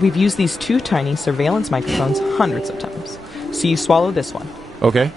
We've used these two tiny surveillance microphones hundreds of times. So you swallow this one. Okay.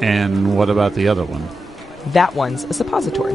And what about the other one? That one's a suppository.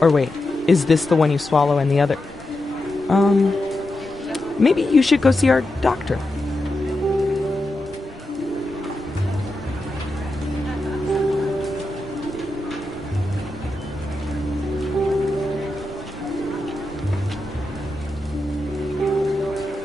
Or wait, is this the one you swallow and the other? Maybe you should go see our doctor.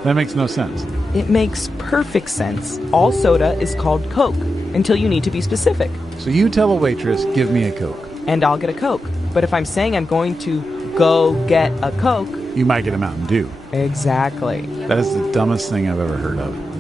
That makes no sense. It makes perfect sense. All soda is called Coke until you need to be specific. So you tell a waitress, give me a Coke. And I'll get a Coke. But if I'm saying I'm going to go get a Coke... You might get a Mountain Dew. Exactly. That is the dumbest thing I've ever heard of.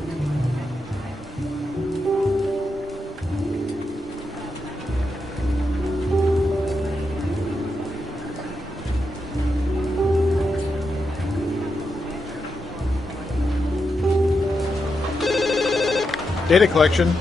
Data collection?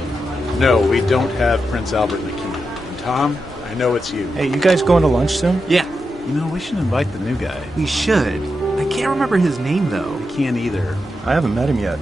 No, we don't have Prince Albert in the queue. And Tom, I know it's you. Hey, you guys going to lunch soon? Yeah. You know, we should invite the new guy. We should. I can't remember his name, though. I can't either. I haven't met him yet.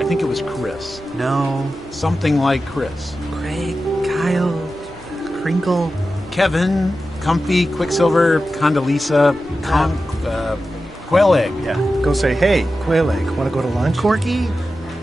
I think it was Chris. No. Something like Chris. Craig, Kyle, Crinkle. Kevin, Comfy, Quicksilver, Condoleezza, Quail Egg. Yeah. Go say, hey, Quail Egg, want to go to lunch? Corky,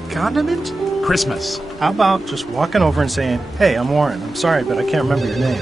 Condiment? Christmas. How about just walking over and saying, hey, I'm Warren. I'm sorry, but I can't remember your name.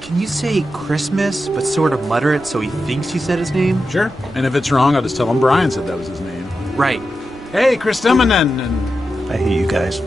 Can you say Christmas, but sort of mutter it so he thinks you said his name? Sure. And if it's wrong, I'll just tell him Brian said that was his name. Right. Hey, Chris Timonen, and... I hate you guys.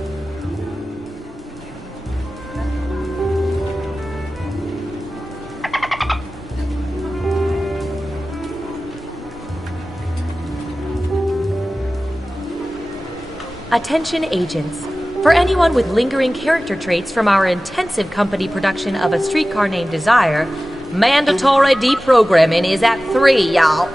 Attention agents. For anyone with lingering character traits from our intensive company production of A Streetcar Named Desire, mandatory deprogramming is at 3, y'all.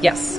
Yes.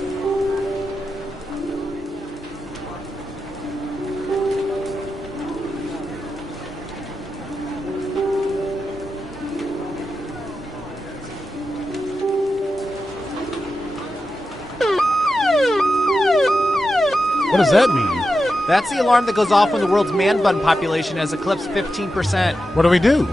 What does that mean? That's the alarm that goes off when the world's man bun population has eclipsed 15%. What do we do?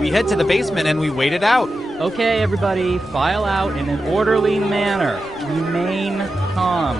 We head to the basement and we wait it out. Okay, everybody, file out in an orderly manner. Remain calm.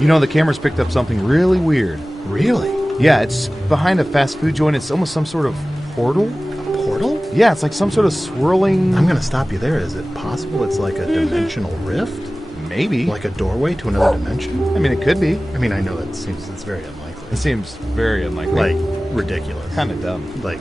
You know, the camera's picked up something really weird. Really? Yeah, it's behind a fast food joint. It's almost some sort of portal. A portal? Yeah, it's like some sort of swirling... I'm going to stop you there. Is it possible it's like a dimensional rift? Maybe. Like a doorway to another dimension? I mean, it could be. I mean, I know that seems it's very unlikely. It seems very unlikely. Like, ridiculous. Kind of dumb. Like,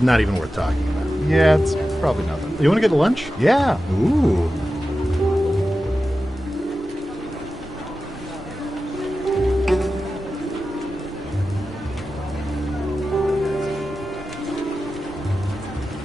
not even worth talking about. Yeah, it's probably nothing. You want to get to lunch? Yeah. Ooh.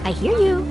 I hear you.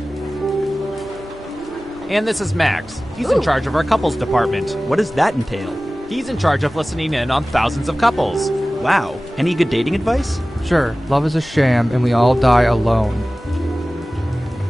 And this is Max. He's in charge of our couples department. What does that entail? He's in charge of listening in on thousands of couples. Wow. Any good dating advice? Sure, love is a sham and we all die alone.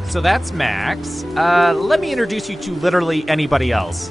So that's Max. Let me introduce you to literally anybody else.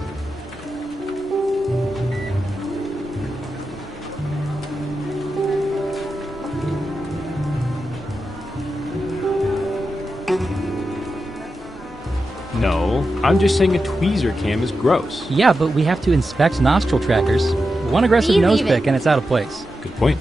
No, I'm just saying a tweezer cam is gross. Yeah, but we have to inspect nostril trackers. One aggressive nose pick and it's out of place. Good point.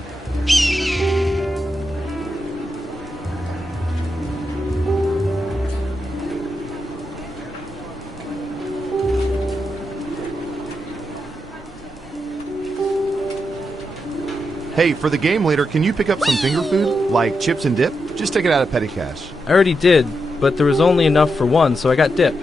Hey, for the game later, can you pick up some finger food? Like chips and dip? Just take it out of petty cash. I already did, but there was only enough for one, so I got dip.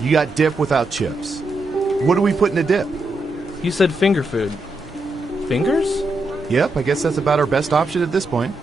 You got dip without chips. What do we put in a dip? You said finger food. Fingers? Yep, I guess that's about our best option at this point.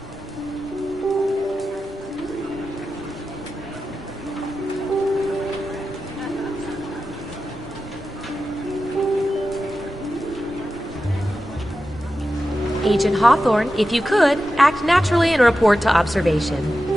Agent Hawthorne, if you could, act naturally and report to observation.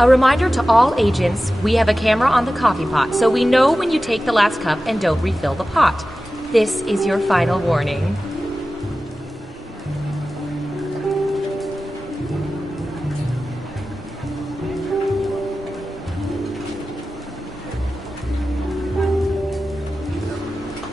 A reminder to all agents, we have a camera on the coffee pot, so we know when you take the last cup and don't refill the pot. This is your final warning.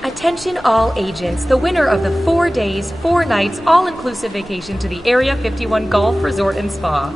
Attention all agents, the winner of the 4 days, 4 nights, all-inclusive vacation to the Area 51 Golf Resort and Spa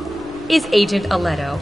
is Agent Aletto.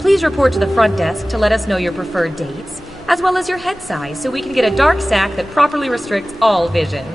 Please report to the front desk to let us know your preferred dates, as well as your head size, so we can get a dark sack that properly restricts all vision.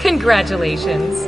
Congratulations!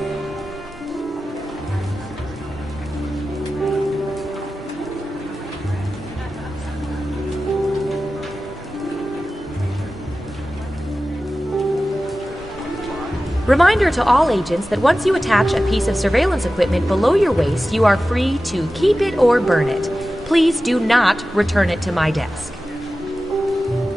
Reminder to all agents that once you attach a piece of surveillance equipment below your waist, you are free to keep it or burn it. Please do not return it to my desk.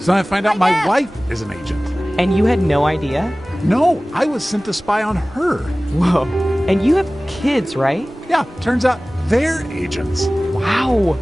So I find out my wife is an agent. And you had no idea? No, I was sent to spy on her. Whoa. And you have kids, right? Yeah, turns out they're agents. Wow.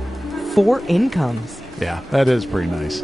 4 incomes. Yeah, that is pretty nice.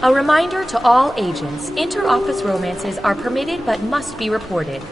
A reminder to all agents, inter-office romances are permitted but must be reported.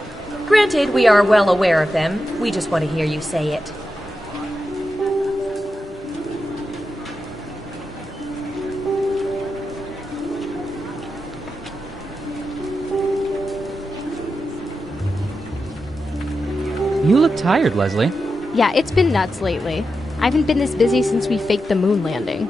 Granted, we are well aware of them. We just want to hear you say it. You look tired, Leslie. Yeah, it's been nuts lately. I haven't been this busy since we faked the moon landing.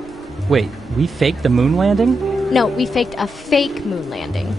Wait, we faked the moon landing? No, we faked a fake moon landing.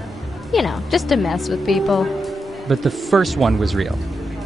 You know, just to mess with people. But the first one was real.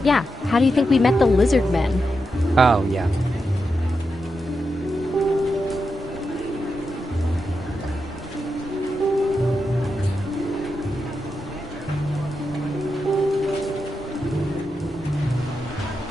Yeah, how do you think we met the lizard men? Oh, yeah.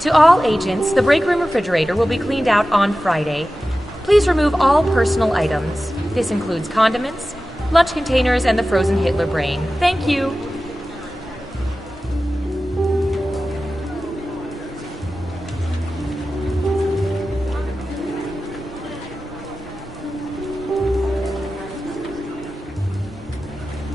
To all agents, the break room refrigerator will be cleaned out on Friday. Please remove all personal items. This includes condiments, lunch containers, and the frozen Hitler brain. Thank you.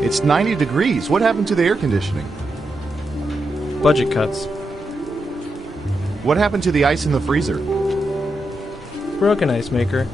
It's 90 degrees. What happened to the air conditioning? Budget cuts. What happened to the ice in the freezer? Broken ice maker.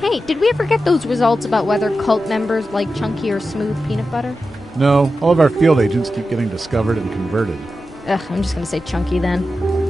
Hey, did we ever get those results about whether cult members like chunky or smooth peanut butter? No, all of our field agents keep getting discovered and converted. Ugh, I'm just gonna say chunky then.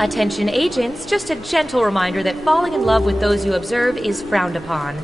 Attention agents, just a gentle reminder that falling in love with those you observe is frowned upon.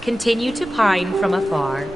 Continue to pine from afar.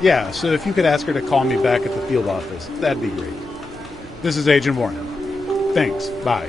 Yeah, so if you could ask her to call me back at the field office, that'd be great. This is Agent Warren. Thanks, bye.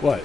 What?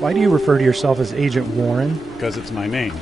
Why do you refer to yourself as Agent Warren? Because it's my name.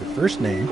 Your first name?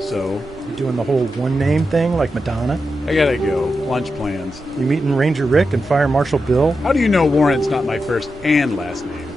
So? You doing the whole one-name thing like Madonna? I gotta go. Lunch plans. You meeting Ranger Rick and Fire Marshal Bill? How do you know Warren's not my first and last name?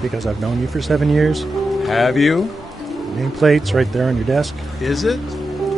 Because I've known you for 7 years. Have you? Nameplate's right there on your desk. Is it?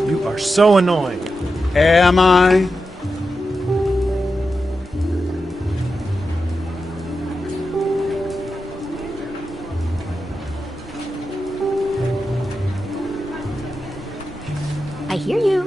You are so annoying. Am I? I hear you.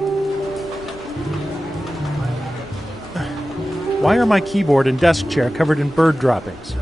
Why are my keyboard and desk chair covered in bird droppings?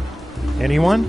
Anyone?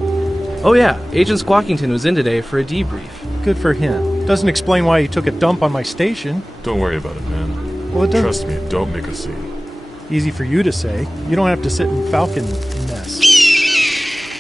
Oh yeah, Agent Squawkington was in today for a debrief. Good for him. Doesn't explain why he took a dump on my station. Don't worry about it, man. Well, it doesn't. Trust me, don't make a scene. Easy for you to say. You don't have to sit in Falcon mess.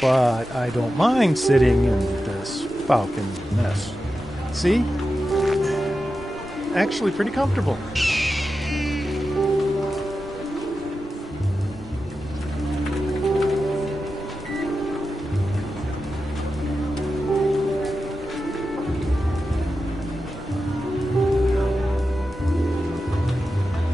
But I don't mind sitting in this Falcon mess. See? Actually pretty comfortable.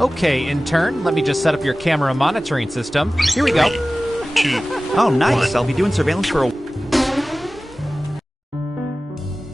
Okay, intern, let me just set up your camera monitoring system. Here we go. Oh, nice. I'll be doing surveillance for a...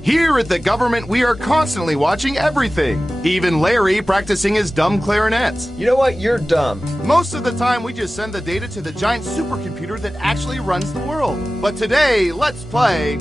Here at the government, we are constantly watching everything. Even Larry practicing his dumb clarinet. You know what? You're dumb. Most of the time, we just send the data to the giant supercomputer that actually runs the world. But today, let's play...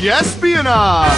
Espionage!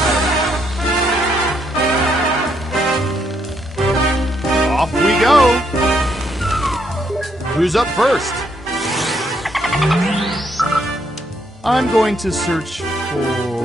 Off we go! Who's up first? I'm going to search for...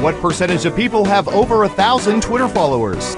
What percentage of people have over 1,000 Twitter followers?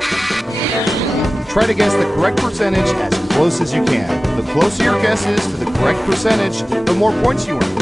Try to guess the correct percentage as close as you can. The closer your guess is to the correct percentage, the more points you earn.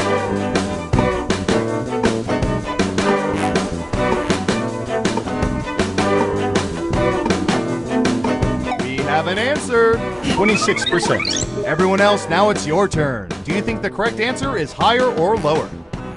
We have an answer. 26%. Everyone else, now it's your turn. Do you think the correct answer is higher or lower?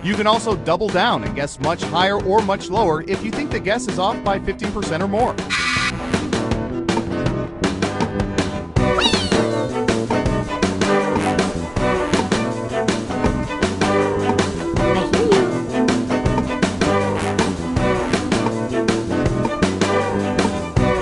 You can also double down and guess much higher or much lower if you think the guess is off by 15% or more.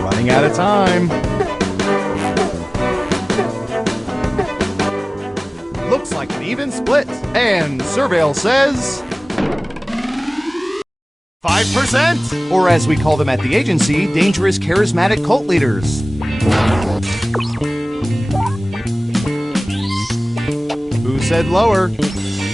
Running out of time. Looks like an even split. And Surveil says... 5%! Or as we call them at the agency, dangerous charismatic cult leaders. Who said lower?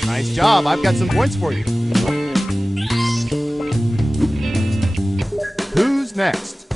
Nice job, I've got some points for you. Who's next?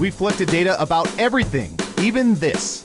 We've collected data about everything, even this.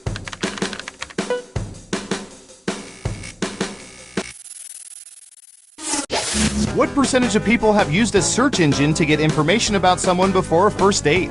What percentage of people have used a search engine to get information about someone before a first date?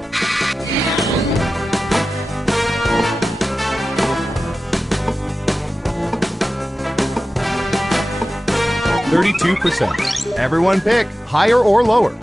%. Everyone pick higher or lower.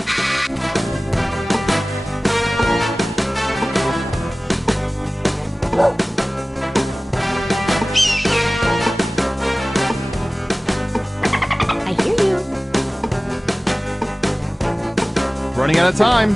Running out of time.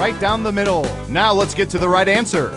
Right down the middle. Now let's get to the right answer.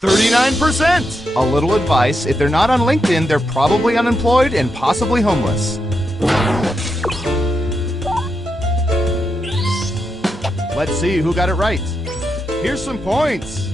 39%! A little advice, if they're not on LinkedIn, they're probably unemployed and possibly homeless. Let's see who got it right. Here's some points.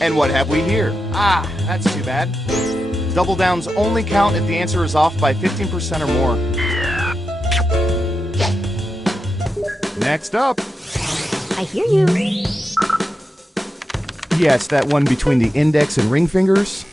And what have we here? Ah, that's too bad. Double downs only count if the answer is off by 15% or more. Next up. I hear you. Yeah, it's that one between the index and ring fingers.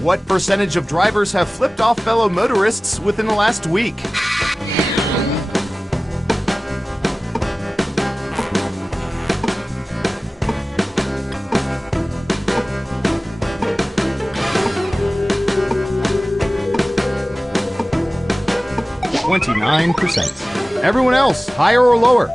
What percentage of drivers have flipped off fellow motorists within the last week? %. Everyone else, higher or lower?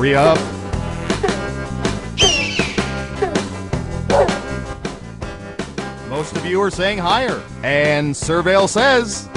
Hurry up. Most of you are saying higher. And Surveil says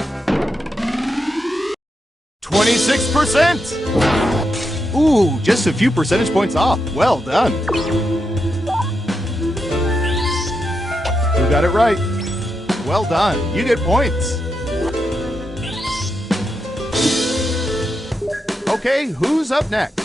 26%. Ooh, just a few percentage points off. Well done. Who got it right? Well done. You get points. Okay, who's up next?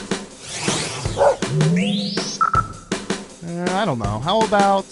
I don't know. How about...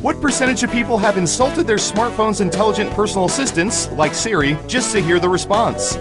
What percentage of people have insulted their smartphone's intelligent personal assistants, like Siri, just to hear the response?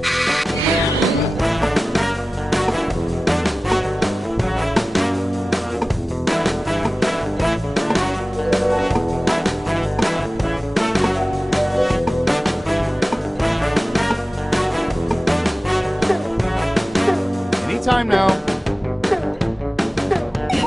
Anytime now.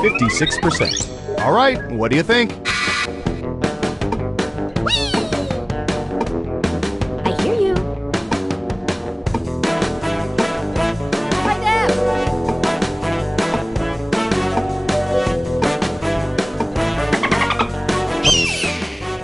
56%. All right, what do you think?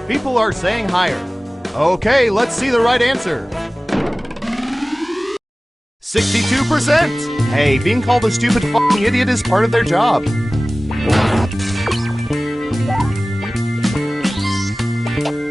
People are saying higher. Okay, let's see the right answer. 62%! Hey, being called a stupid f***ing idiot is part of their job.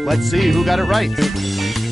Let's see who got it right.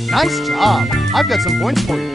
Nice job! I've got some points for you.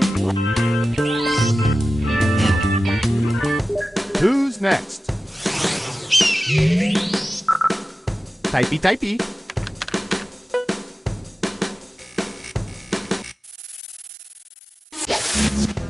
Who's next? Typey, typey.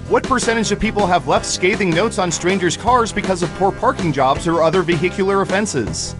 What percentage of people have left scathing notes on strangers' cars because of poor parking jobs or other vehicular offenses?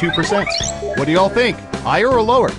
%. What do y'all think? Higher or lower?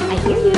I hear you.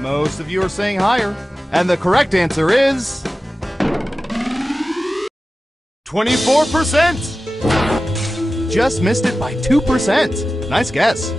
Most of you are saying higher. And the correct answer is... 24%! Just missed it by 2%. Nice guess.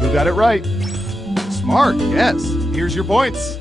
Who got it right? Smart, yes. Here's your points.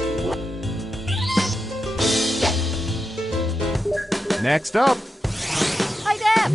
Next up. Hi, Dad.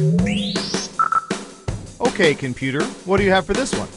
Okay, computer, what do you have for this one?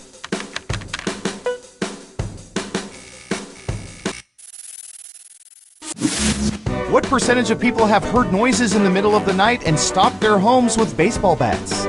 What percentage of people have heard noises in the middle of the night and stopped their homes with baseball bats?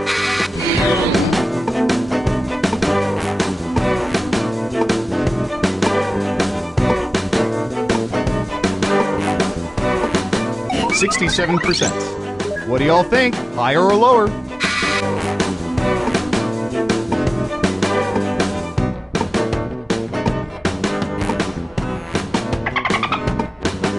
%. What do y'all think? Higher or lower?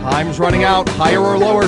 Time's running out. Higher or lower?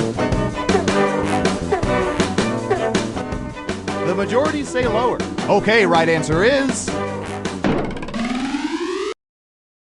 The majority say lower. Okay, right answer is...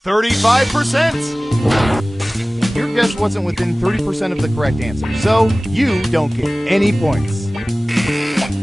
35%! Your guess wasn't within 30% of the correct answer, so you don't get any points.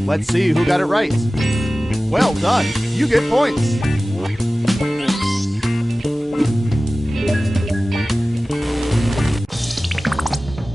Let's see who got it right. Well done. You get points.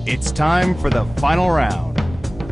It's time for the final round.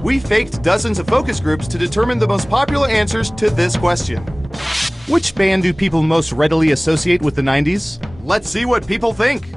We faked dozens of focus groups to determine the most popular answers to this question. Which band do people most readily associate with the 90s? Let's see what people think.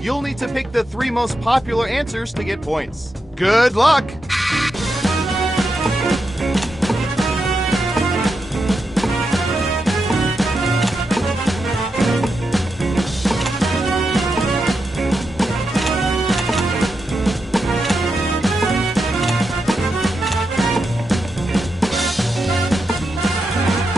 You'll need to pick the 3 most popular answers to get points. Good luck!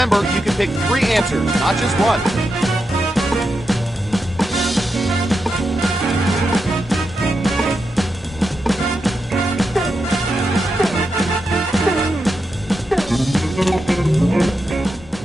Remember, you can pick 3 answers, not just one.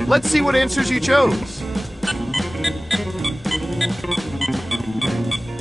Let's see what answers you chose.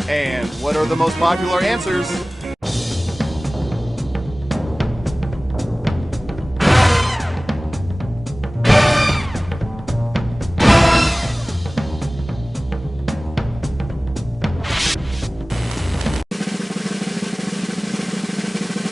And what are the most popular answers?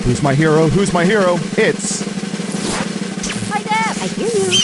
Who's my hero? Who's my hero? It's... Hi, Dad! I hear you.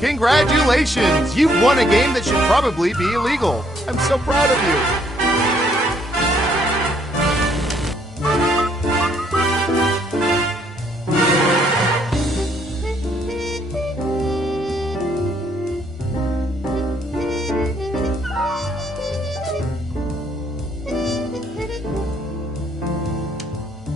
Congratulations! You've won a game that should probably be illegal. I'm so proud of you.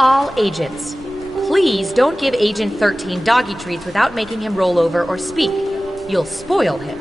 All agents, please don't give Agent 13 doggy treats without making him roll over or speak. You'll spoil him.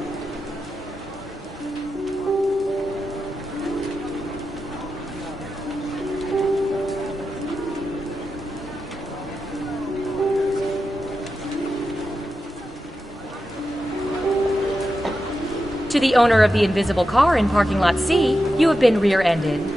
To the owner of the invisible car in parking lot C, you have been rear-ended.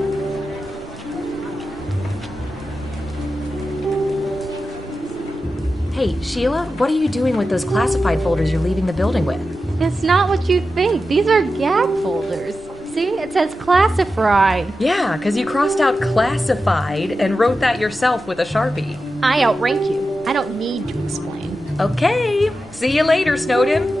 Hey, Sheila, what are you doing with those classified folders you're leaving the building with? It's not what you think. These are gag folders. See, it says classified. Yeah, because you crossed out classified and wrote that yourself with a Sharpie. I outrank you. I don't need to explain. Okay, see you later, Snowden.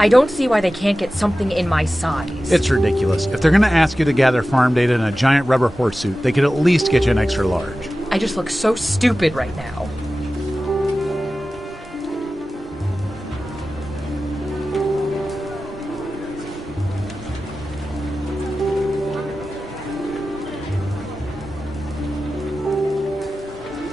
I don't see why they can't get something in my size. It's ridiculous. If they're going to ask you to gather farm data in a giant rubber horse suit, they could at least get you an extra large. I just look so stupid right now.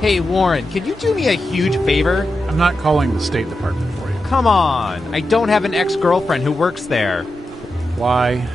Hey, Warren, can you do me a huge favor? I'm not calling the State Department for you. Come on. I don't have an ex-girlfriend who works there. Why?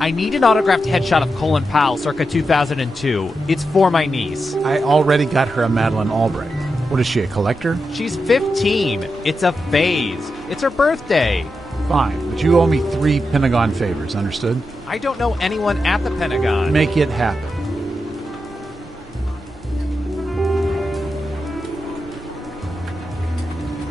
I need an autographed headshot of Colin Powell circa 2002. It's for my niece. I already got her a Madeleine Albright. What is she, a collector? She's 15. It's a phase. It's her birthday. Fine, but you owe me 3 Pentagon favors, understood? I don't know anyone at the Pentagon. Make it happen.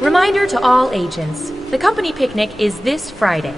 Reminder to all agents, the company picnic is this Friday.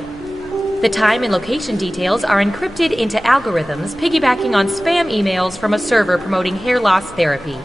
The time and location details are encrypted into algorithms piggybacking on spam emails from a server promoting hair loss therapy.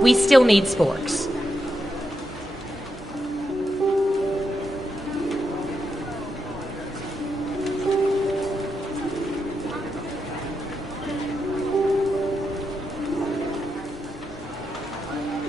We still need sporks.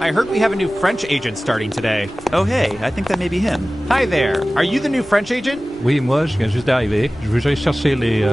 I heard we have a new French agent starting today. Oh hey, I think that may be him. Hi there. Are you the new French agent? Oui, moi, je viens juste d'arriver. Je veux juste chercher les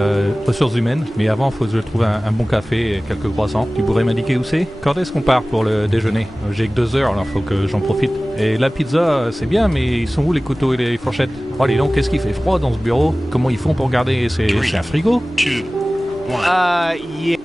ressources humaines, mais avant, il faut que je trouve un bon café et quelques croissants. Tu pourrais m'indiquer où c'est? Quand est-ce qu'on part pour le déjeuner? J'ai que 2 heures, alors il faut que j'en profite. Et la pizza, c'est bien, mais ils sont où les couteaux et les fourchettes? Oh, dis donc, qu'est-ce qu'il fait froid dans ce bureau? Comment ils font pour garder? C'est un frigo? Yeah.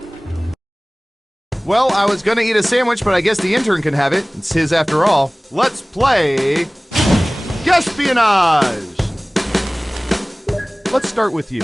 Well, I was gonna eat a sandwich, but I guess the intern can have it. It's his after all. Let's play Espionage! Let's start with you.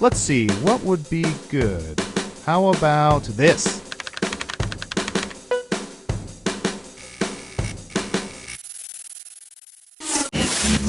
Let's see, what would be good? How about this?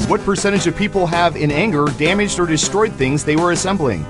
What percentage of people have, in anger, damaged or destroyed things they were assembling?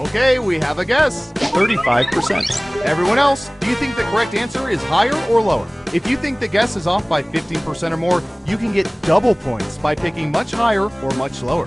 Okay, we have a guess. 35%. Everyone else, do you think the correct answer is higher or lower? If you think the guess is off by 15% or more, you can get double points by picking much higher or much lower.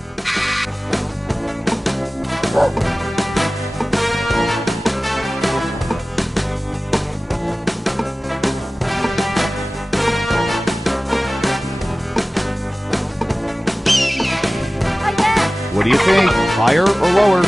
What do you think? Higher or lower?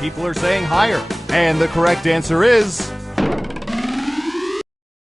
People are saying higher. And the correct answer is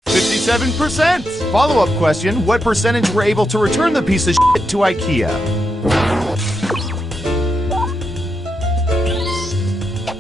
57%. Follow-up question, what percentage were able to return the piece of shit to IKEA?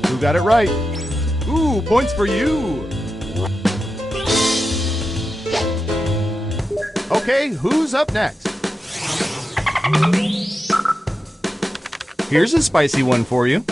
Who got it right? Ooh, points for you. Okay, who's up next? Here's a spicy one for you.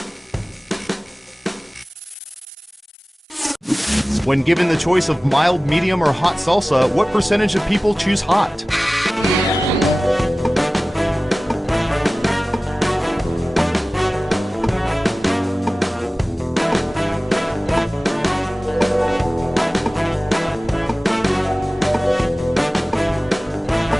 When given the choice of mild, medium, or hot salsa, what percentage of people choose hot?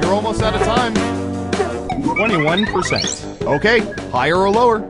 You're almost out of time. 21%. Okay, higher or lower?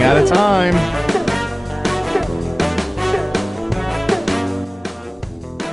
Out of time.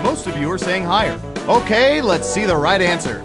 Most of you are saying higher. Okay, let's see the right answer.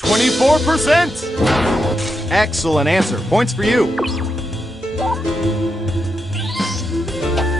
24%. Excellent answer. Points for you.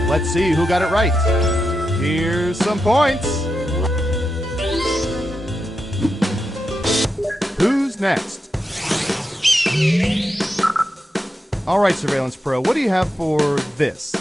Let's see who got it right. Here's some points. Who's next? All right, Surveillance Pro, what do you have for this?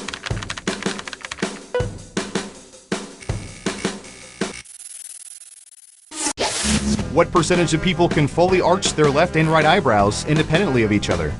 What percentage of people can fully arch their left and right eyebrows independently of each other?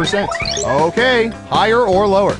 %. Okay, higher or lower?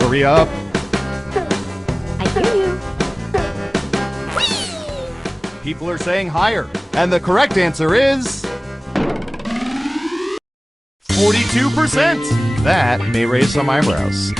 Hurry up. I hear you. People are saying higher. And the correct answer is 42%. That may raise some eyebrows.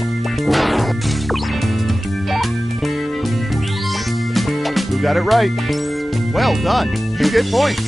Who got it right? Well done. You get points.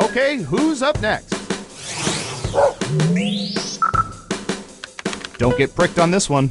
Okay, who's up next? Don't get pricked on this one.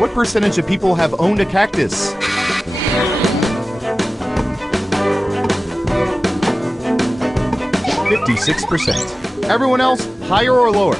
What percentage of people have owned a cactus? %56%. Everyone else, higher or lower?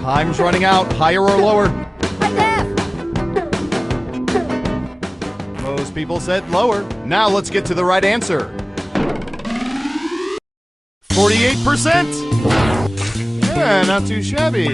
Time's running out. Higher or lower? Most people said lower. Now let's get to the right answer. 48%. Yeah, not too shabby.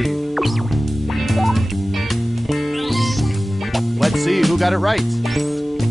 Let's see who got it right.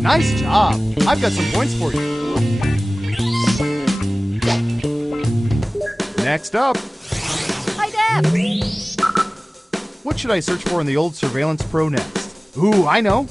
Nice job. I've got some points for you. Next up. What should I search for in the old Surveillance Pro next? Ooh, I know.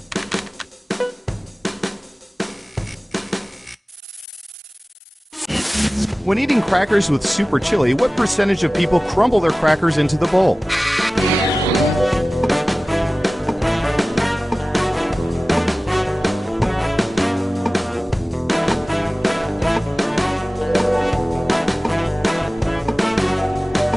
When eating crackers with super chili, what percentage of people crumble their crackers into the bowl?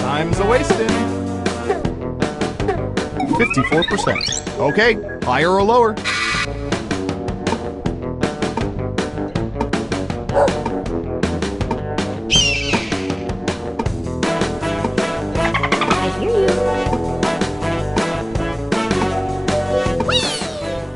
Time's a-wasting. 54%. Okay, higher or lower?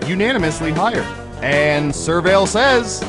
Unanimously higher. And Surveil says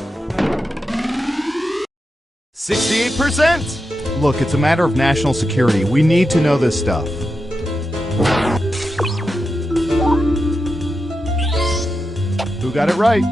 68%. Look, it's a matter of national security. We need to know this stuff. Who got it right?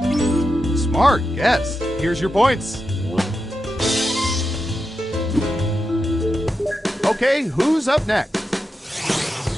Smart, yes. Here's your points. Okay, who's up next?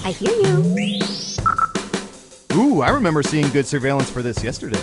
I hear you. Ooh, I remember seeing good surveillance for this yesterday.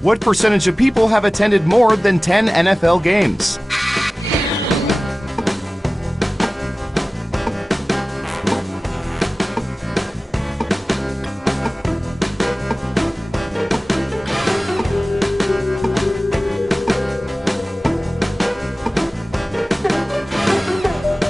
What percentage of people have attended more than 10 NFL games?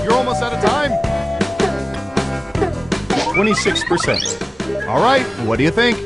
You're almost out of time. 26%. All right, what do you think?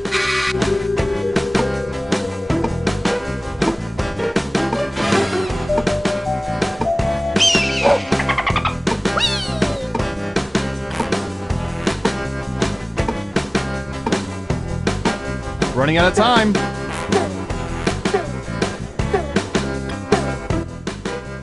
Running out of time.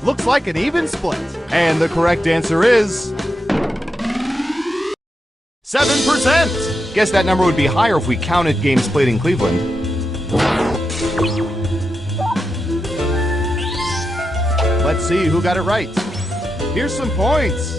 Looks like an even split. And the correct answer is 7%. Guess that number would be higher if we counted games played in Cleveland. Let's see who got it right. Here's some points.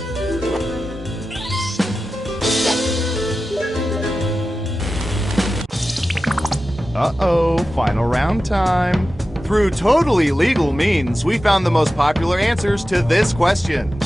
Uh-oh, final round time. Through totally legal means, we found the most popular answers to this question.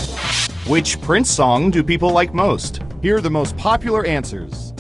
Which Prince song do people like most? Here are the most popular answers.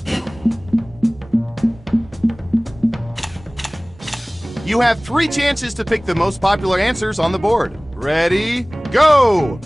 You have 3 chances to pick the most popular answers on the board. Ready, go!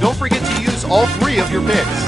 Don't forget to use all 3 of your picks.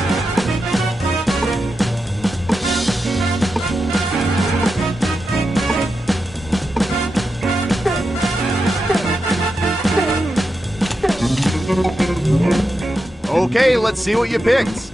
Okay, let's see what you picked.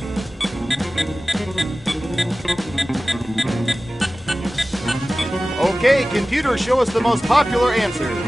Okay, computer, show us the most popular answers.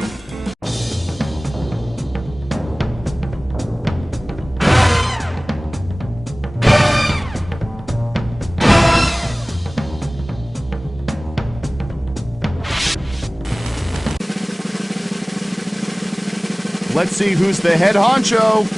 Let's see who's the head honcho.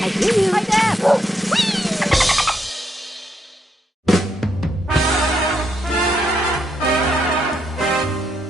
I hear you. Hi, Dad.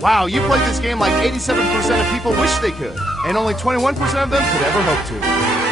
Wow, you played this game like 87% of people wish they could, and only 21% of them could ever hope to.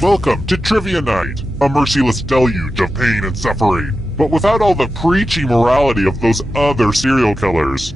Welcome to Trivia Night, a merciless deluge of pain and suffering, but without all the preachy morality of those other serial killers.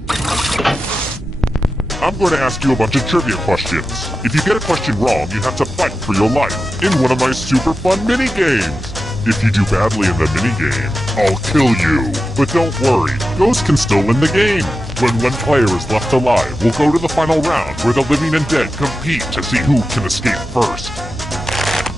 I'm going to ask you a bunch of trivia questions. If you get a question wrong, you have to fight for your life in one of my super fun mini-games. If you do badly in the minigame, I'll kill you. But don't worry, ghosts can still win the game. When one player is left alive, we'll go to the final round where the living and dead compete to see who can escape first.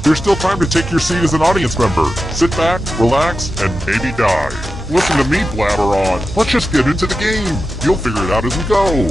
There's still time to take your seat as an audience member. Sit back, relax, and maybe die. Listen to me blabber on. Let's just get into the game. You'll figure it out as we go.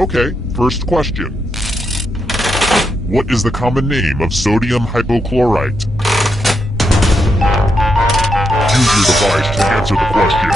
Okay, first question. What is the common name of sodium hypochlorite? Use your device to answer the question.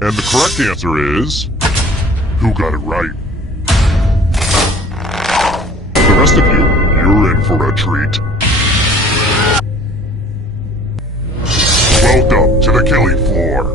And the correct answer is... Who got it right? The rest of you, you're in for a treat. Welcome to the killing floor.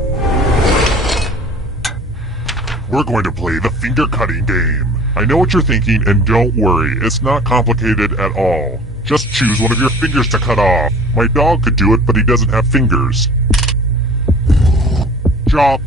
We're going to play the finger cutting game. I know what you're thinking, and don't worry, it's not complicated at all. Just choose one of your fingers to cut off. My dog could do it, but he doesn't have fingers. Chop.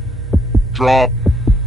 Drop.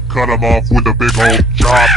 Cut him off with a big old chop.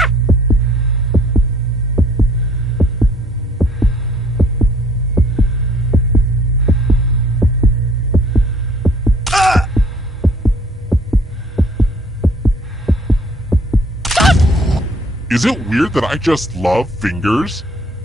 Is it weird that I just love fingers?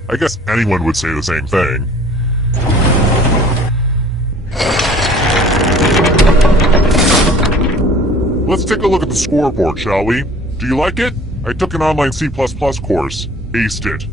I guess anyone would say the same thing. Let's take a look at the scoreboard, shall we? Do you like it? I took an online C++ course. Aced it.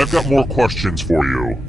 I've got more questions for you.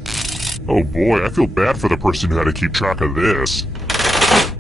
Oh boy, I feel bad for the person who had to keep track of this.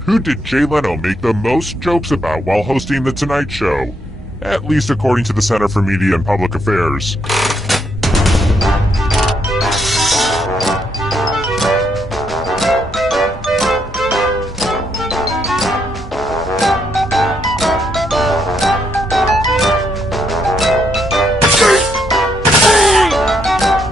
Who did Jay Leno make the most jokes about while hosting The Tonight Show? At least according to the Center for Media and Public Affairs.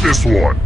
This one.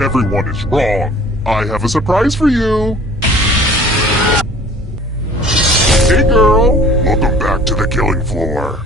Everyone is wrong. I have a surprise for you. Hey girl, welcome back to the killing floor.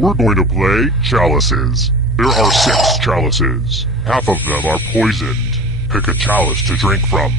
We're going to play chalices. There are 6 chalices. Half of them are poisoned. Pick a chalice to drink from.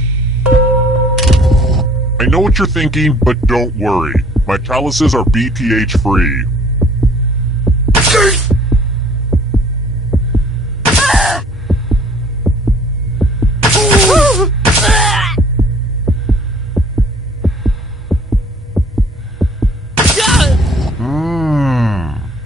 I know what you're thinking, but don't worry. My chalices are BPH free.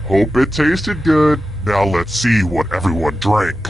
Hope it tasted good. Now let's see what everyone drank.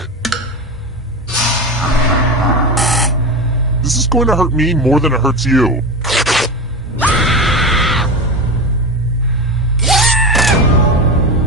This is going to hurt me more than it hurts you.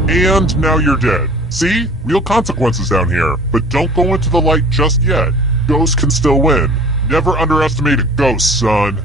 And now you're dead. See? Real consequences down here. But don't go into the light just yet. Ghosts can still win. Never underestimate a ghost, son.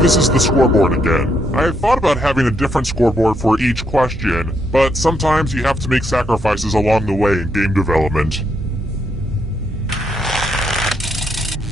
This is the scoreboard again. I had thought about having a different scoreboard for each question, but sometimes you have to make sacrifices along the way in game development.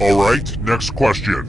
Alright, next question.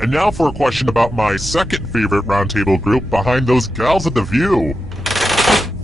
And now for a question about my second favorite roundtable group behind those gals at the View.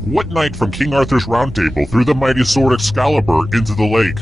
What knight from King Arthur's Round Table threw the mighty sword Excalibur into the lake?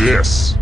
this.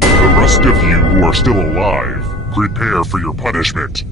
The rest of you who are still alive, prepare for your punishment.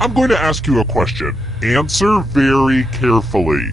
I'm going to ask you a question. Answer very carefully.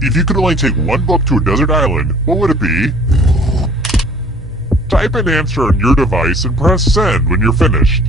If you could only take one book to a desert island, what would it be? Type an answer on your device and press send when you're finished.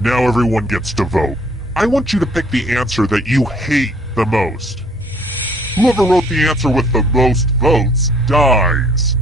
Now everyone gets to vote. I want you to pick the answer that you hate the most. Whoever wrote the answer with the most votes dies.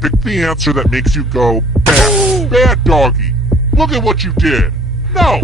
Pick the answer that makes you go, bad, bad doggy. Look at what you did. No!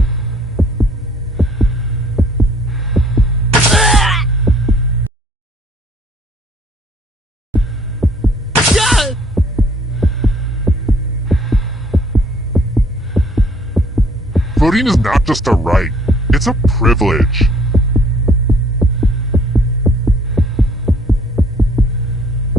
Voting is not just a right, it's a privilege.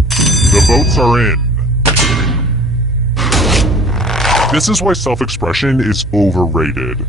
The votes are in. This is why self-expression is overrated.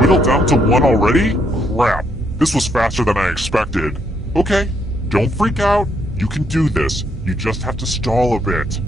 Whittled down to one already? Crap, this was faster than I expected. Okay, don't freak out. You can do this. You just have to stall a bit.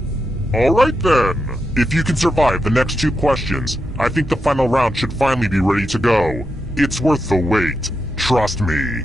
Alright then. If you can survive the next 2 questions, I think the final round should finally be ready to go. It's worth the wait. Trust me.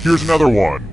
Here's another one.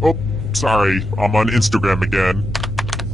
Oh, sorry. I'm on Instagram again.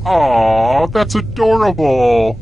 Aww, that's adorable.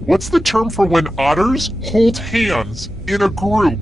What's the term for when otters hold hands in a group?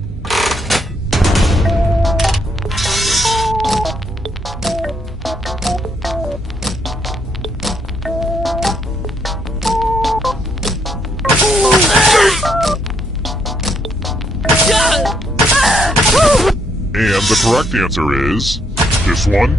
And the correct answer is this one.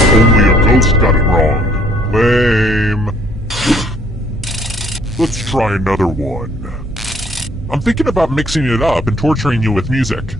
Only a ghost got it wrong. Lame. Let's try another one. I'm thinking about mixing it up and torturing you with music.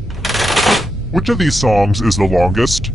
Which of these songs is the longest?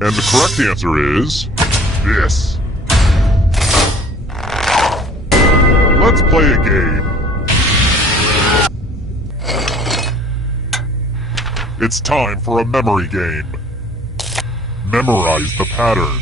And the correct answer is this. Let's play a game. It's time for a memory game. Memorize the pattern.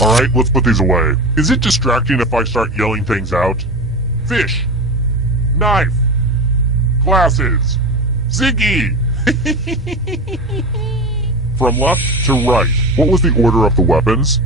Alright, let's put these away. Is it distracting if I start yelling things out? Fish! Knife! Glasses! Ziggy! From left to right, what was the order of the weapons?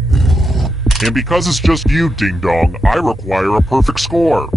And because it's just you, Ding Dong, I require a perfect score.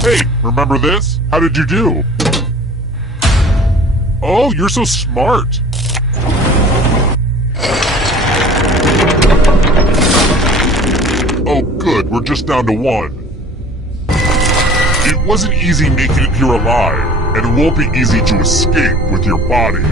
Hey, remember this? How did you do? Oh, you're so smart. Oh good, we're just down to one. It wasn't easy making it here alive, and it won't be easy to escape with your body.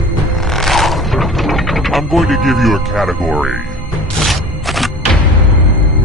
I'm going to give you a category.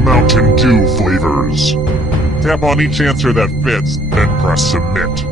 Mountain Dew flavors. Tap on each answer that fits, then press submit.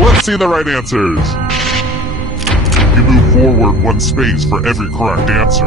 Let's see the right answers. You move forward 1 space for every correct answer.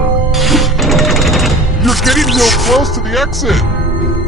You're getting real close to the exit!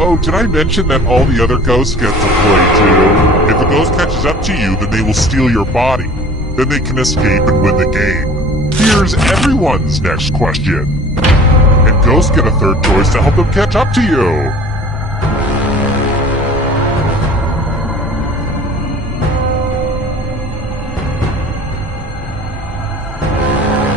Oh, did I mention that all the other ghosts get to play too? If it Ghost catches up to you, then they will steal your body. Then they can escape and win the game. Here's everyone's next question. And Ghosts get a third choice to help them catch up to you.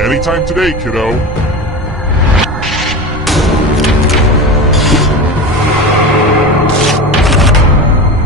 Anytime today, kiddo.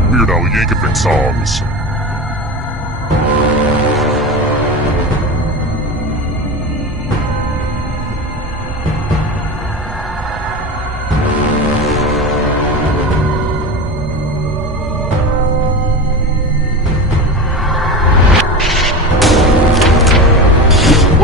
Weird Al Yankovic songs.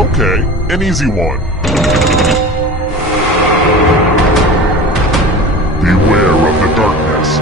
Okay, an easy one. Beware of the darkness.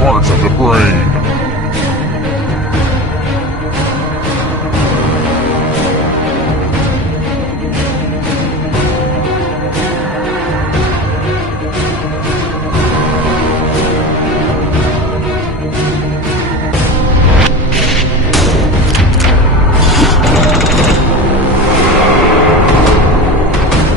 Parts of the brain.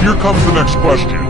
Here comes the next question.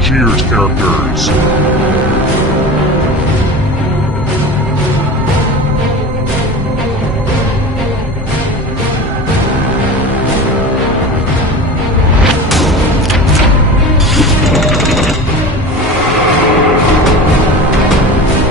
Cheers characters.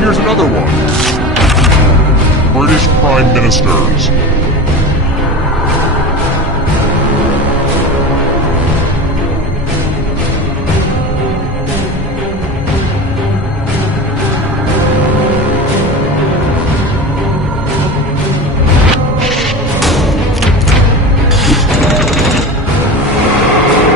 Here's another one. British Prime Ministers.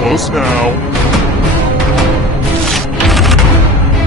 Close now.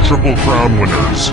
Triple Crown winners.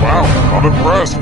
Wow, I'm impressed.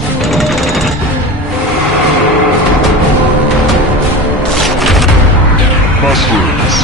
Mushrooms.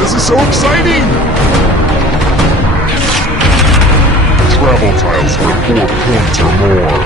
This is so exciting! Travel tiles for 4 points or more.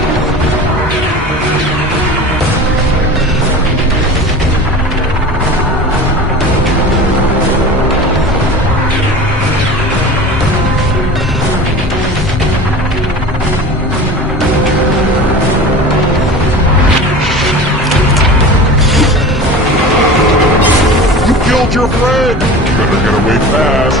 You killed your friend! Better get away fast.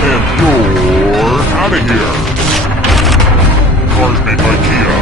And you're out of here. Cars made by Kia.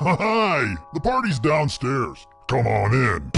Hi! The party's downstairs. Come on in.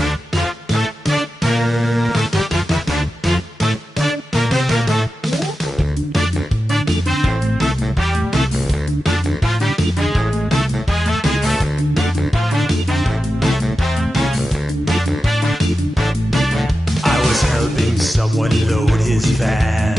I was helping someone load his van.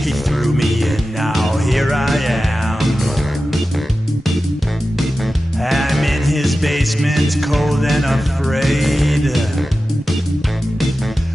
He threw me in, now here I am. I'm in his basement, cold and afraid,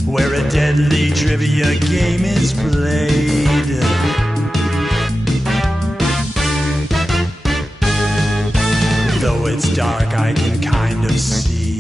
where a deadly trivia game is played. Though it's dark, I can kind of see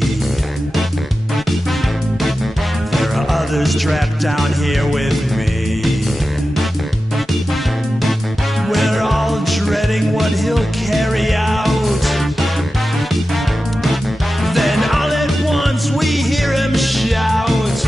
there are others trapped down here with me. We're all dreading what he'll carry out. Then all at once we hear him shout.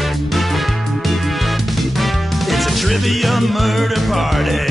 It's a trivia murder party,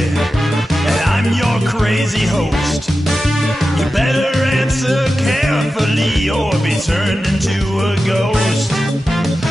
and I'm your crazy host. You better answer carefully or be turned into a ghost.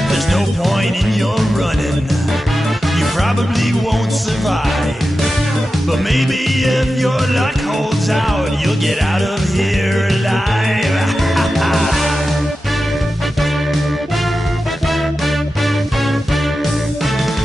There's no point in your running, you probably won't survive. But maybe if your luck holds out, you'll get out of here alive.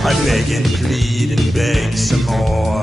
I beg and plead and beg some more,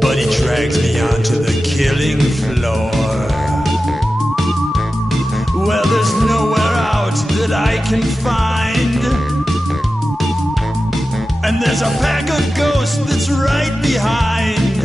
but he drags me onto the killing floor. Well, there's nowhere out that I can find, and there's a pack of ghosts that's right behind.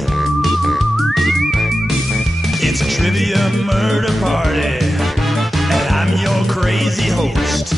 It's a trivia murder party, and I'm your crazy host.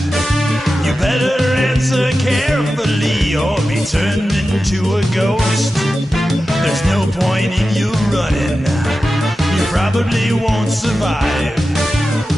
You better answer carefully or be turned into a ghost. There's no point in you running, you probably won't survive.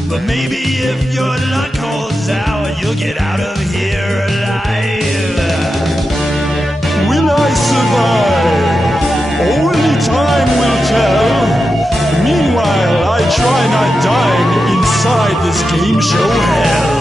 But maybe if your luck holds out, you'll get out of here alive. Will I survive? Only time will tell. Meanwhile, I try not dying inside this game show hell.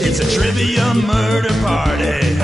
It's a trivia murder party,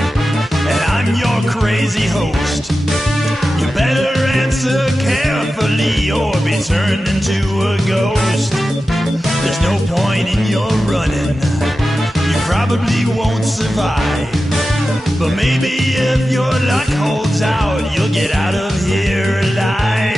and I'm your crazy host. You better answer carefully or be turned into a ghost. There's no point in your running, you probably won't survive. But maybe if your luck holds out, you'll get out of here alive.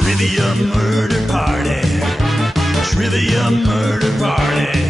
Trivia murder party, trivia murder party.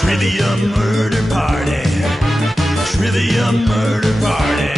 Trivia murder party, trivia murder party.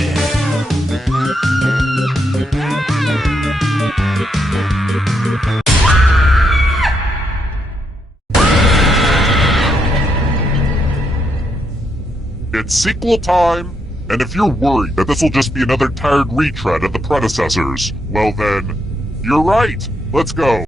It's sequel time, and if you're worried that this will just be another tired retread of the predecessors, well then, you're right. Let's go.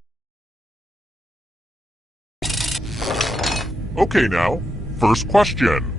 Okay now, first question.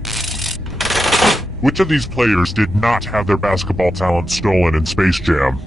Which of these players did not have their basketball talent stolen in Space Jam?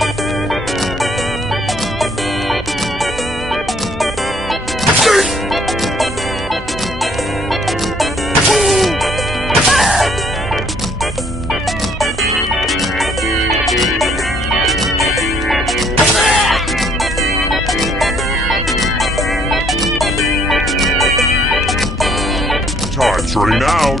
Time's running out.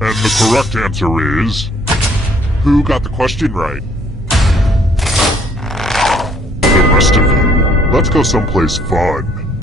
And the correct answer is... Who got the question right? The rest of you, let's go someplace fun.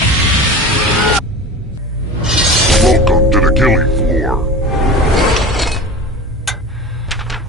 Welcome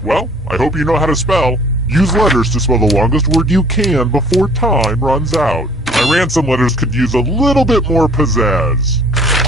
Well, I hope you know how to spell. Use letters to spell the longest word you can before time runs out. My ransom letters could use a little bit more pizzazz.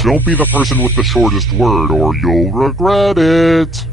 Don't be the person with the shortest word or you'll regret it.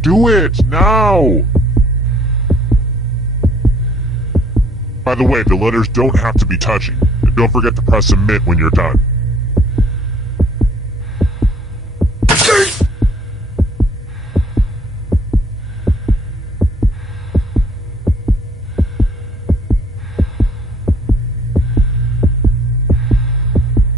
Do it, now! By the way, the letters don't have to be touchy. And don't forget to press submit when you're done.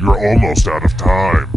You're almost out of time.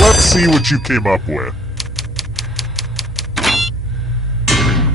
Let's see what you came up with.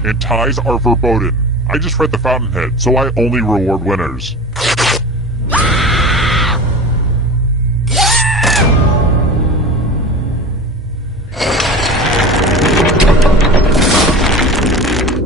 And ties are verboten. I just read the Fountainhead, so I only reward winners.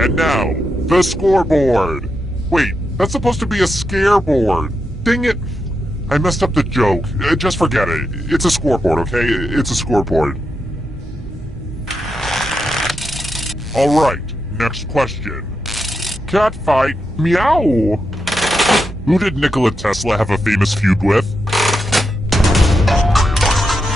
And now, the scoreboard. Wait, that's supposed to be a scare board. Dang it. I messed up the joke. Just forget it. It's a scoreboard, okay? It's a scoreboard. Alright, next question. Cat fight, meow. Who did Nikola Tesla have a famous feud with?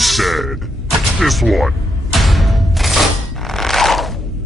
Said this one.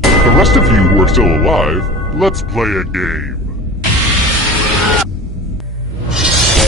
The rest of you who are still alive, let's play a game.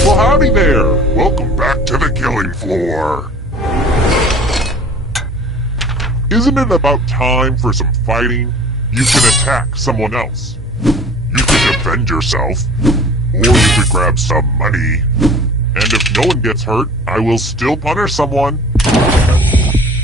Well, howdy there. Welcome back to the killing floor. Isn't it about time for some fighting? You can attack someone else. You can defend yourself. Or you could grab some money. And if no one gets hurt, I will still punish someone.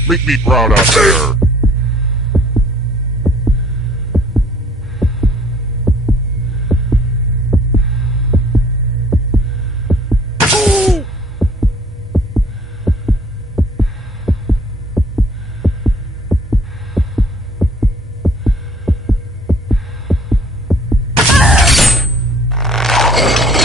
Make me proud out there.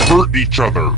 Hurt each other.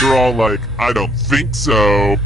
They're all like, I don't think so.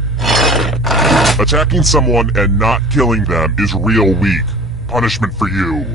Attacking someone and not killing them is real weak. Punishment for you.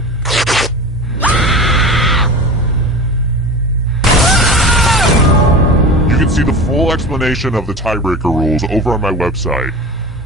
You can see the full explanation of the tiebreaker rules over on my website.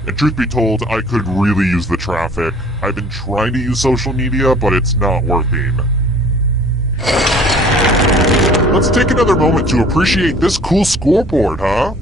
And truth be told, I could really use the traffic. I've been trying to use social media, but it's not working. Let's take another moment to appreciate this cool scoreboard, huh?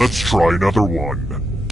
Let's try another one.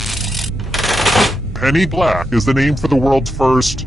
Penny Black is the name for the world's first...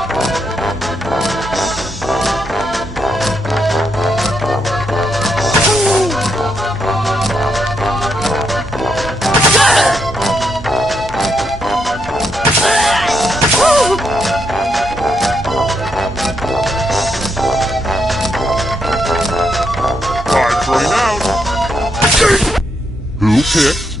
Who picked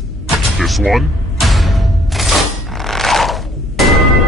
this one?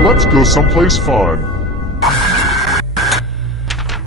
Let's go someplace fun.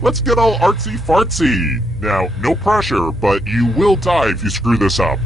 Let's get all artsy-fartsy. Now, no pressure, but you will die if you screw this up.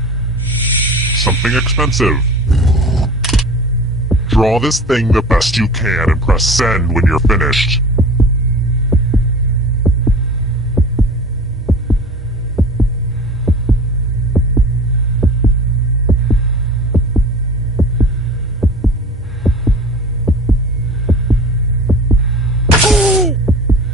Something expensive. Draw this thing the best you can and press send when you're finished.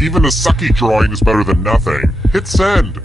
Even a sucky drawing is better than nothing. Hit send.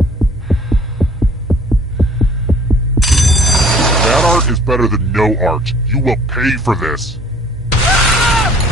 Bad art is better than no art. You will pay for this.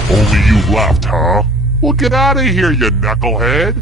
Only you left, huh? Well, get out of here, you knucklehead.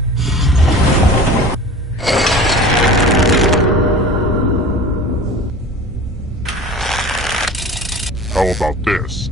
How about this?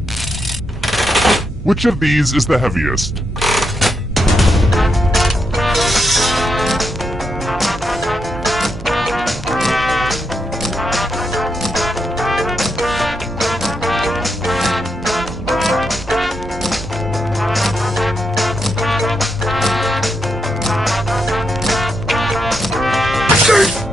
Which of these is the heaviest?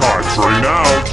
Time's running out.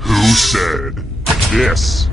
Who said this?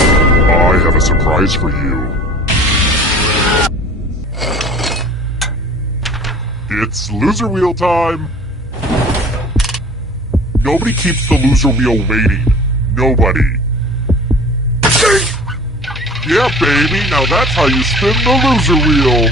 I have a surprise for you. It's loser wheel time. Nobody keeps the loser wheel waiting. Nobody. Yeah, baby, now that's how you spin the loser wheel.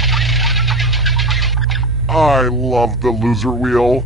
I love the loser wheel.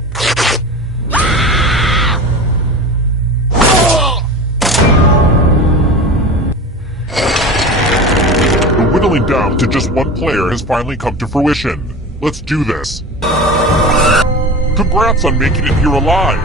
The whittling down to just one player has finally come to fruition. Let's do this. Congrats on making it here alive.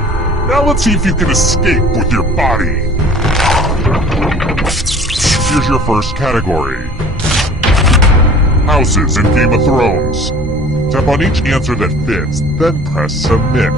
Now let's see if you can escape with your body. Here's your first category. Houses in Game of Thrones. Tap on each answer that fits, then press submit.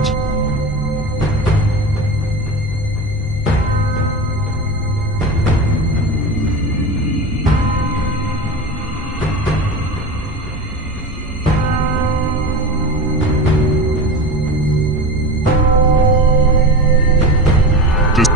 Just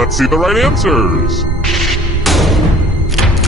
let's see the right answers.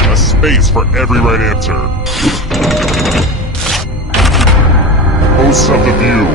A space for every right answer. Hosts of the View.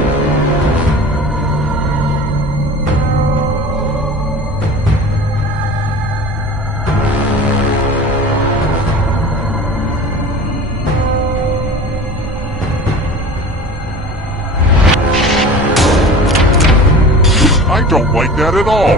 I don't like that at all.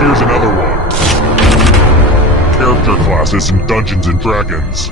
Here's another one. Character classes in Dungeons and Dragons.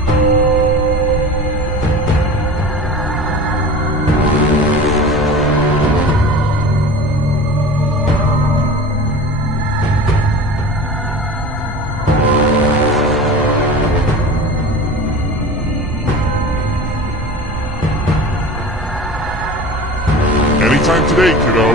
Anytime today, kiddo.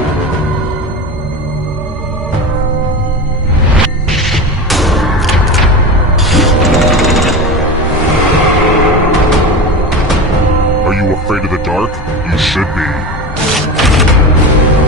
Are you afraid of the dark? You should be.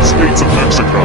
States of Mexico.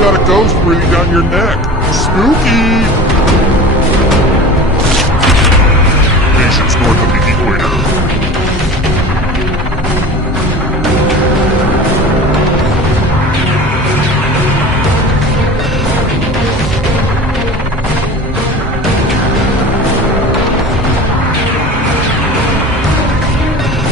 Got a ghost breathing down your neck. Spooky! Nations north of the equator.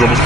Almost.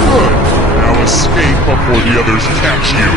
Good. Now escape before the others catch you.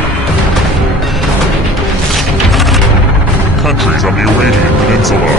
Countries on the Arabian Peninsula.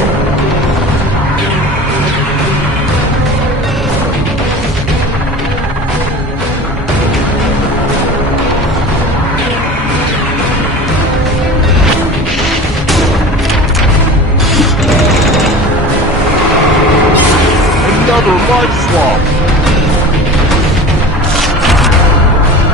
Another life swap!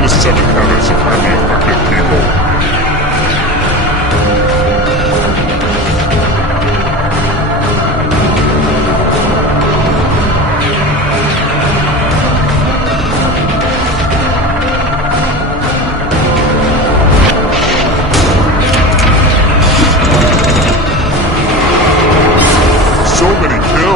This 7 had a surprise.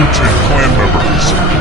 lunatic clan members.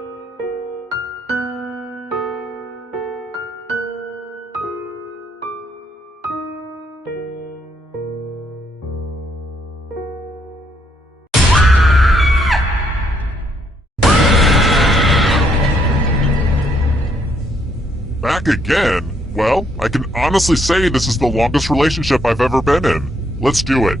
Back again? Well, I can honestly say this is the longest relationship I've ever been in. Let's do it.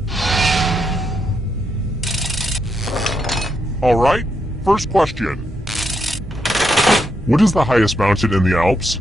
Alright, first question. What is the highest mountain in the Alps?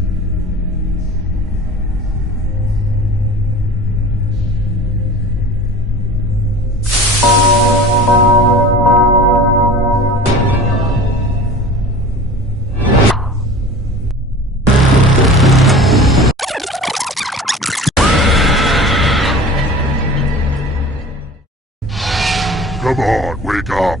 Come on, wake up.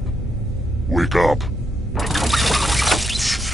Wake up.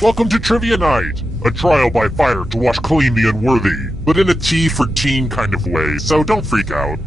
Welcome to Trivia Night, a trial by fire to wash clean the unworthy, but in a tea for teen kind of way, so don't freak out.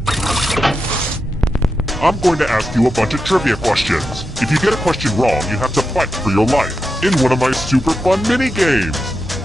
I'm going to ask you a bunch of trivia questions. If you get a question wrong, you have to fight for your life in one of my super fun mini-games.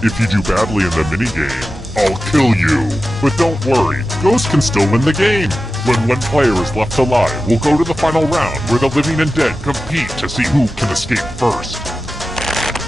If you do badly in the mini-game, I'll kill you. But don't worry, Ghost can still win the game. When one player is left alive, we'll go to the final round where the living and dead compete to see who can escape first.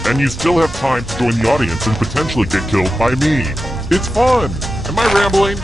And you still have time to join the audience and potentially get killed by me. It's fun! Am I rambling?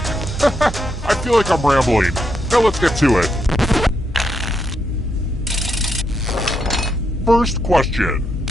I feel like I'm rambling. Now let's get to it. First question.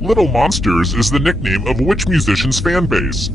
Little Monsters is the nickname of which musician's fan base?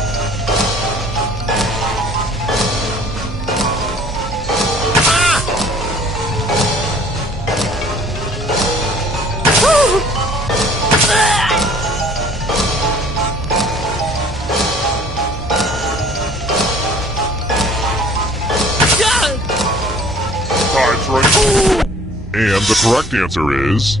Time's right. And the correct answer is...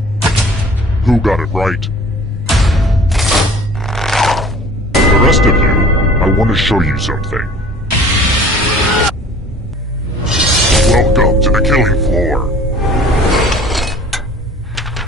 Who got it right? The rest of you, I want to show you something. Welcome to the killing floor.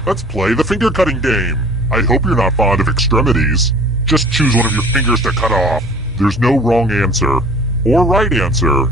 Let's play the finger cutting game. I hope you're not fond of extremities. Just choose one of your fingers to cut off. There's no wrong answer or right answer.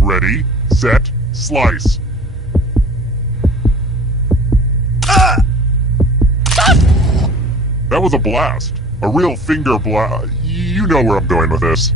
Ready, set, slice. That was a blast. A real finger blast. You know where I'm going with this.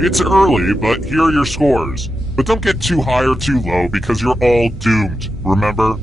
It's early, but here are your scores. But don't get too high or too low because you're all doomed, remember?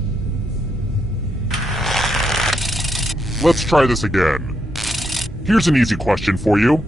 Let's try this again. Here's an easy question for you.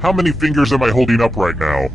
How many fingers am I holding up right now?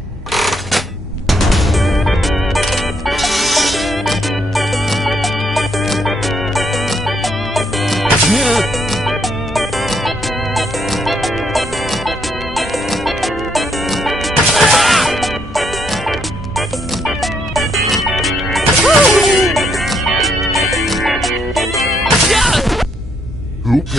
Who picked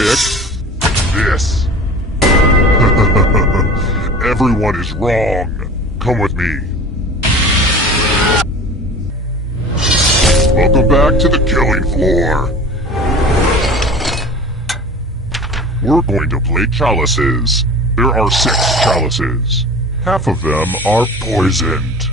this? Everyone is wrong. Come with me. Welcome back to the killing floor. We're going to play chalices. There are 6 chalices. Half of them are poisoned.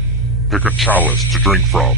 Pick a chalice to drink from.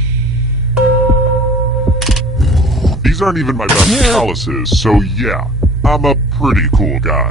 These aren't even my best chalices, so yeah, I'm a pretty cool guy.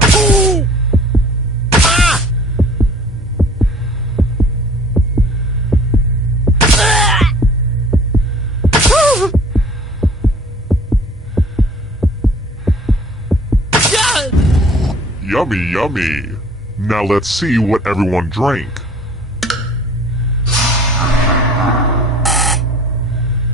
Yummy, yummy. Now let's see what everyone drank.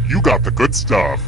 You got the good stuff.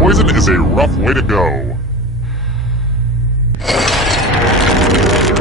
Poison is a rough way to go.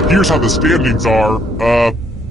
Here's how the standings are.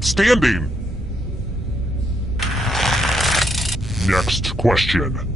Standing. Next question.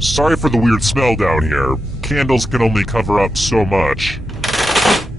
Sorry for the weird smell down here. Candles can only cover up so much.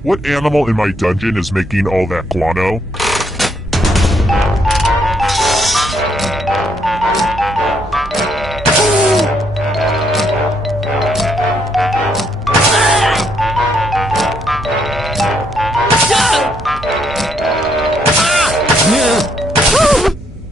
What animal in my dungeon is making all that guano?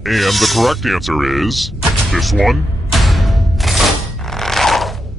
And the correct answer is... this one?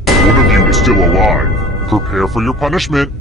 One of you is still alive. Prepare for your punishment.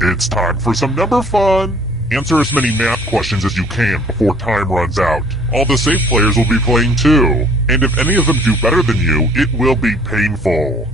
It's time for some number fun. Answer as many math questions as you can before time runs out. All the safe players will be playing too. And if any of them do better than you, it will be painful.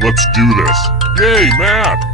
Let's do this. Yay, math!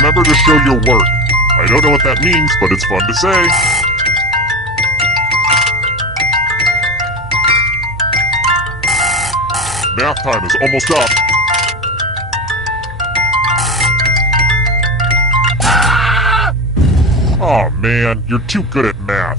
remember to show your work. I don't know what that means, but it's fun to say. Math time is almost up. Aw, man, you're too good at math.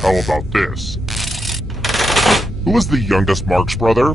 How about this? Who is the youngest Marx brother?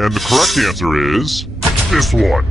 And the correct answer is this one.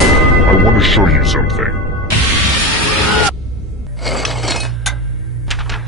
I want to show you something.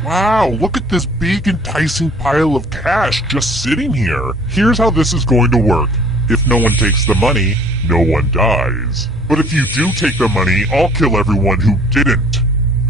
Wow, look at this big enticing pile of cash just sitting here. Here's how this is going to work. If no one takes the money, no one dies. But if you do take the money, I'll kill everyone who didn't.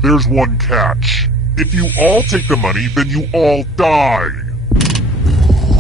There's one catch. If you all take the money, then you all die.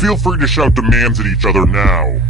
Feel free to shout demands at each other now.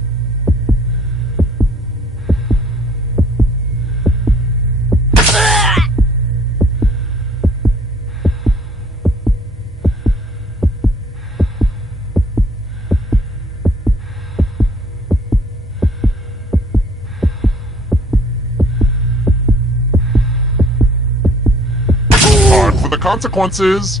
Time for the consequences.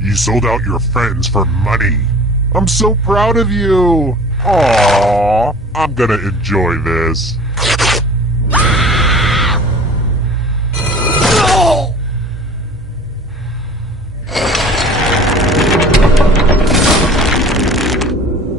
You sold out your friends for money. I'm so proud of you! Aww, I'm gonna enjoy this.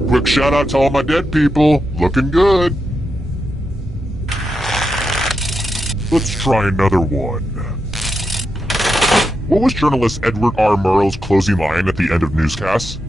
Quick shout out to all my dead people. Looking good. Let's try another one. What was journalist Edward R. Murrow's closing line at the end of newscasts?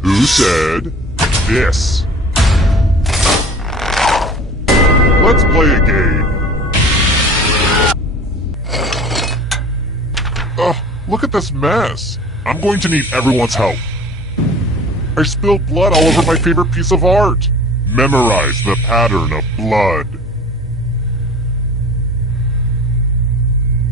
Who said this? Let's play a game. Look at this mess. I'm going to need everyone's help. I spilled blood all over my favorite piece of art. Memorize the pattern of blood.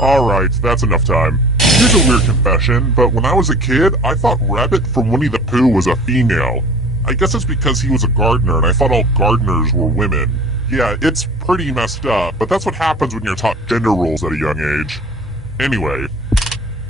Alright, that's enough time. Here's a weird confession, but when I was a kid, I thought Rabbit from Winnie the Pooh was a female. I guess it's because he was a gardener and I thought all gardeners were women. Yeah, it's pretty messed up, but that's what happens when you're taught gender roles at a young age. Anyway,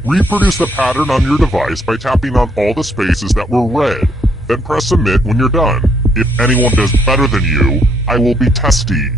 reproduce the pattern on your device by tapping on all the spaces that were red. Then press submit when you're done. If anyone does better than you, I will be testy.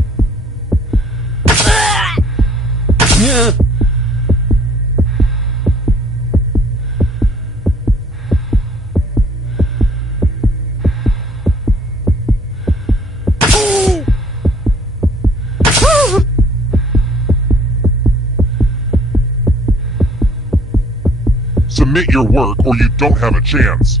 Submit your work or you don't have a chance.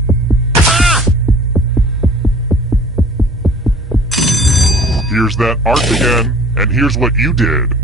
Here's that art again, and here's what you did.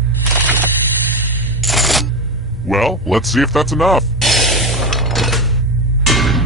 Well, let's see if that's enough.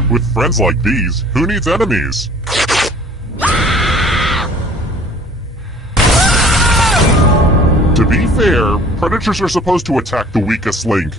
With friends like these, who needs enemies? To be fair, predators are supposed to attack the weakest link.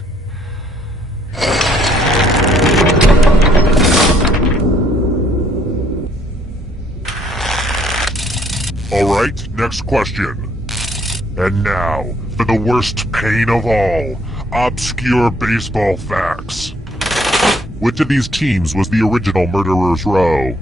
Alright, next question. And now, for the worst pain of all, obscure baseball facts. Which of these teams was the original Murderer's Row?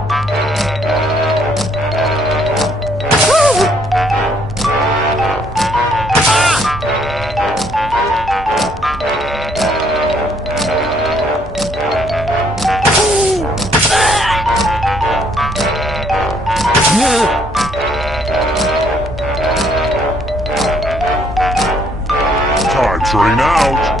Time's running out.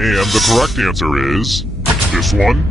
And the correct answer is this one.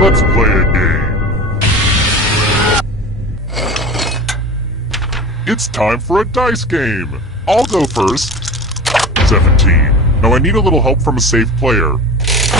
Let's play a game. It's time for a dice game. I'll go first. 17. Now I need a little help from a safe player.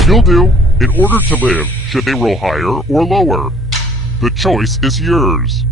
You'll do. In order to live, should they roll higher or lower? The choice is yours.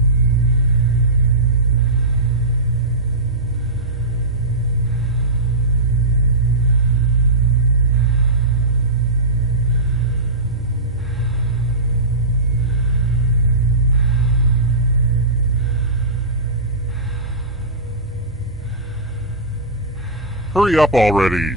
Hurry up already.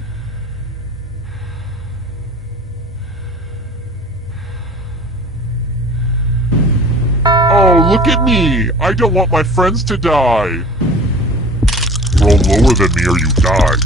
Oh, look at me! I don't want my friends to die! Roll lower than me or you die.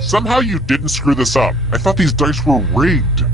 Somehow you didn't screw this up. I thought these dice were rigged.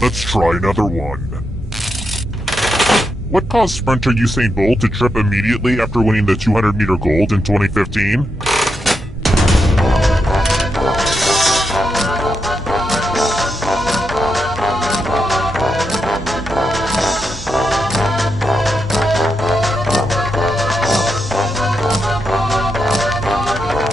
Let's try another one. What caused sprinter Usain Bolt to trip immediately after winning the 200-meter gold in 2015?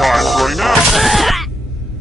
Time's running out.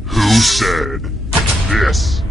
Who said this?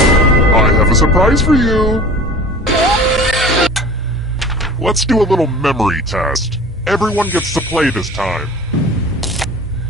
I have a surprise for you. Let's do a little memory test. Everyone gets to play this time.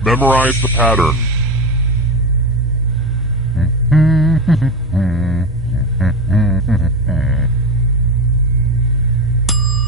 Memorize the pattern.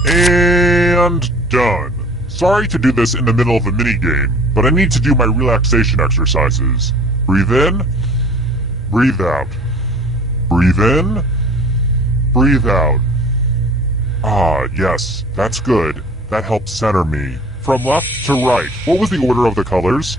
And done. Sorry to do this in the middle of a minigame, but I need to do my relaxation exercises. Breathe in, breathe out. Breathe in, breathe out. Ah, yes, that's good. That helps center me. From left to right, what was the order of the colors?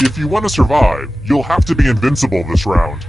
If you want to survive, you'll have to be invincible this round.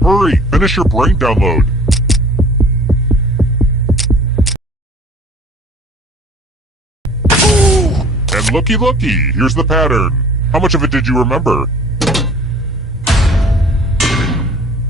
Hurry, finish your brain download. And looky, here's the pattern. How much of it did you remember?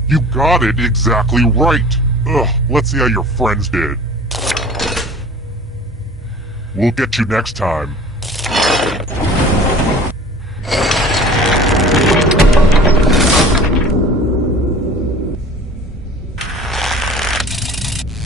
You got it exactly right. Ugh, let's see how your friends did. We'll get you next time.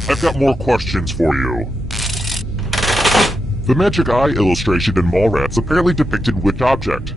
I've got more questions for you. The magic eye illustration in Mallrats apparently depicted which object?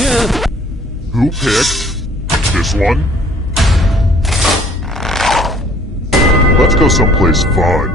Who picked this one? Let's go someplace fun.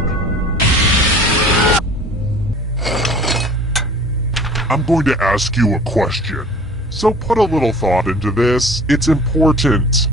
I'm going to ask you a question, so put a little thought into this. It's important.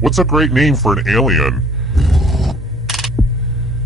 What's a great name for an alien?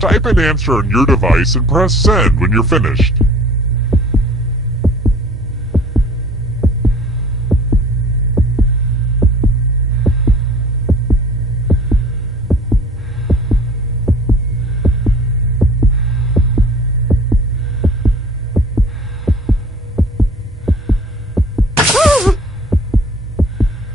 Type an answer on your device and press send when you're finished.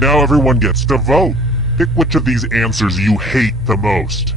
Now everyone gets to vote. Pick which of these answers you hate the most.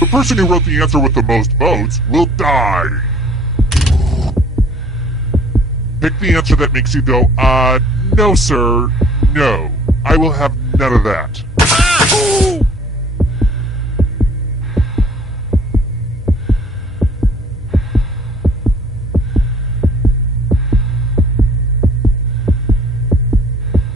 The person who wrote the answer with the most votes will die. Pick the answer that makes you go, no sir, no. I will have none of that.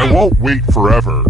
I won't wait forever.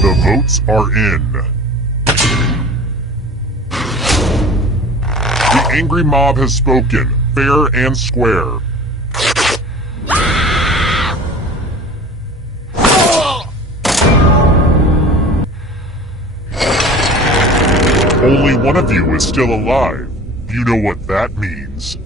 The votes are in. The angry mob has spoken, fair and square. Only one of you is still alive. You know what that means.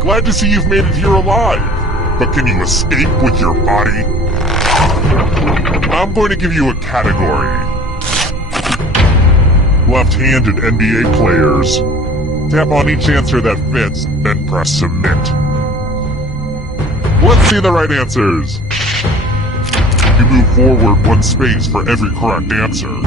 Glad to see you've made it here alive. But can you escape with your body? I'm going to give you a category. Left-handed NBA players. Tap on each answer that fits, then press submit. Let's see the right answers. You move forward one space for every correct answer.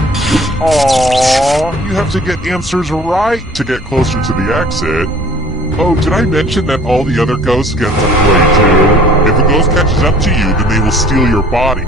Aww, you have to get answers right to get closer to the exit. Oh, did I mention that all the other ghosts get to play too? If a ghost catches up to you, then they will steal your body.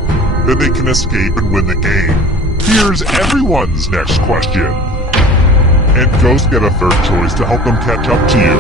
Then they can escape and win the game. Here's everyone's next question. And ghosts get a third choice to help them catch up to you.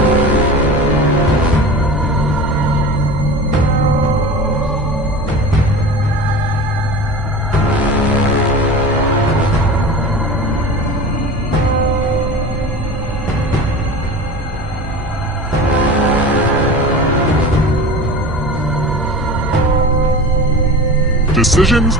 Decisions.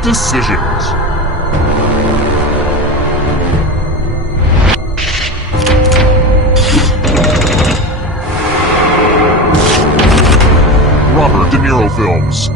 Robert De Niro films.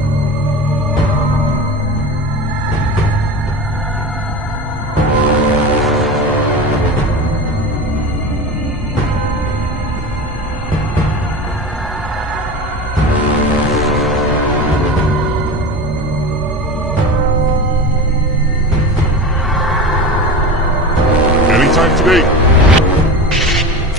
Anytime today.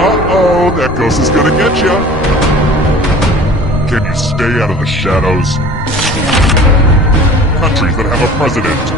Uh-oh, that ghost is gonna get you. Can you stay out of the shadows? Countries that have a president.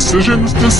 Decisions. The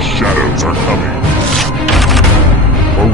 shadows are coming.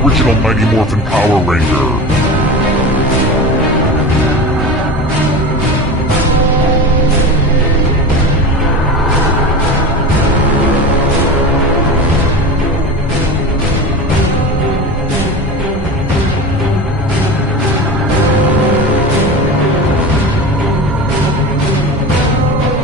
Original Mighty Morphin Power Ranger.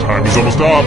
Time is almost up.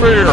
fair!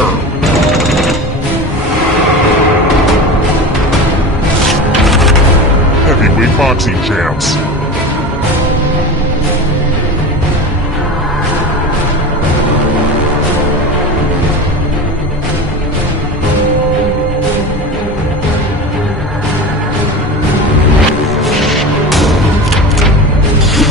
Heavyweight boxing champs.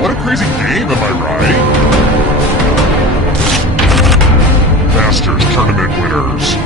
What a crazy game, am I right? Masters Tournament winners.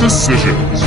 Decisions.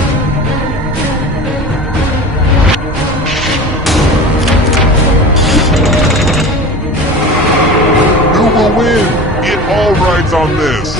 Who will win? It all rides on this.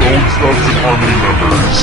Bone Thugs and Harmony members.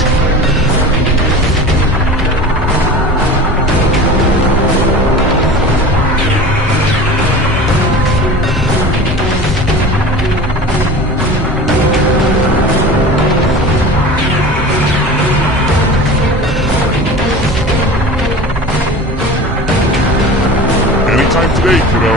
Anytime today, kiddo.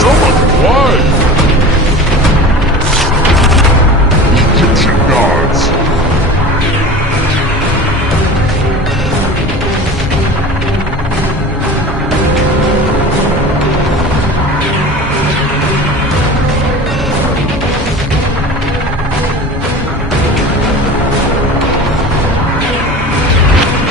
So much blood! Egyptian gods.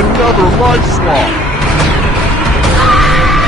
Another life swap!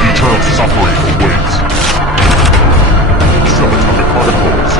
Eternal suffering awaits. Subatomic particles.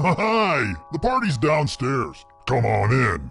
Hi! The party's downstairs. Come on in.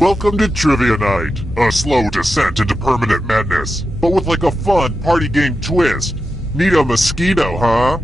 Welcome to Trivia Night, a slow descent into permanent madness, but with like a fun party game twist. Need a mosquito, huh?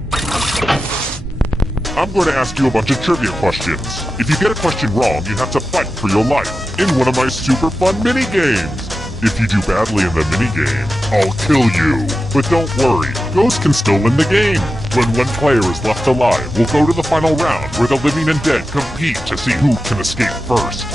I'm going to ask you a bunch of trivia questions. If you get a question wrong, you have to fight for your life in one of my super fun mini-games. If you do badly in the minigame, I'll kill you. But don't worry, ghosts can still win the game. When one player is left alive, we'll go to the final round where the living and dead compete to see who can escape first.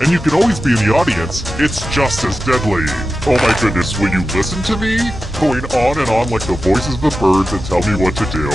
And you can always be in the audience, it's just as deadly. Oh my goodness, will you listen to me? Going on and on like the voices of the birds that tell me what to do.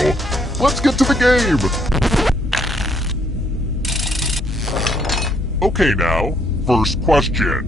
Let's get to the game! Okay now, first question.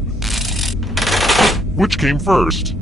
Which came first?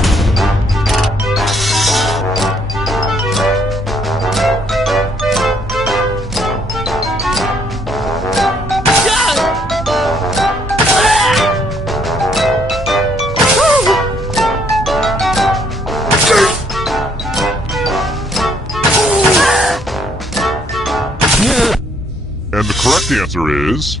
And the correct answer is...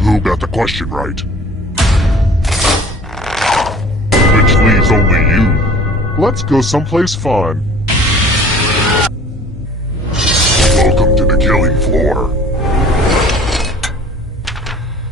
Who got the question right? Which leaves only you. Let's go someplace fun. Welcome to the killing floor.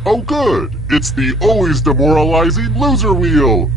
Oh good! It's the always demoralizing loser wheel!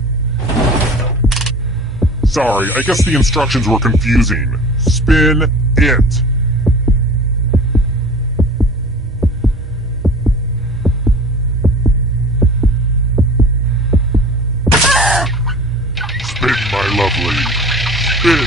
Sorry, I guess the instructions were confusing. Spin it. Spin, my lovely. Spin.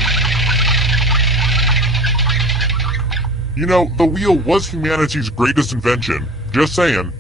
You know, the wheel was humanity's greatest invention. Just saying.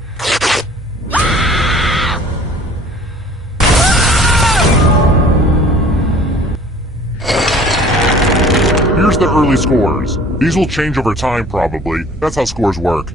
Here's the early scores. These will change over time, probably. That's how scores work.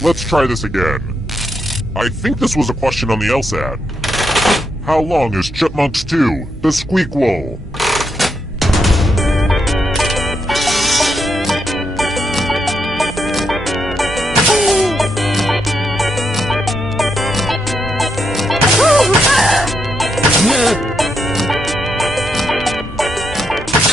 Let's try this again. I think this was a question on the LSAT. How long is Chipmunks 2, the Squeakquel?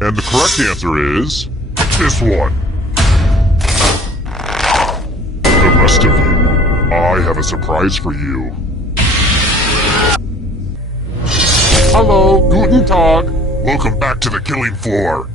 And the correct answer is... this one. The rest of you, I have a surprise for you. Hello, guten Tag. Welcome back to the killing floor.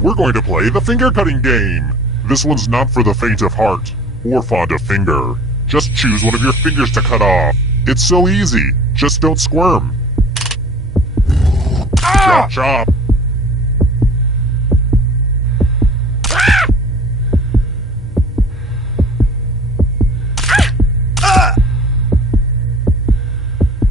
We're going to play the finger cutting game. This one's not for the faint of heart, or fond of finger. Just choose one of your fingers to cut off. It's so easy, just don't squirm. Chop, chop.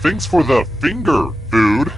Thanks for the finger food.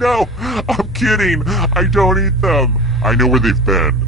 No, I'm kidding. I don't eat them. I know where they've been.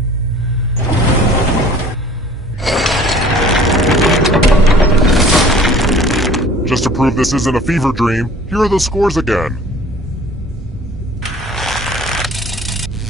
Just to prove this isn't a fever dream, here are the scores again.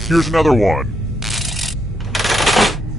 Here's another one.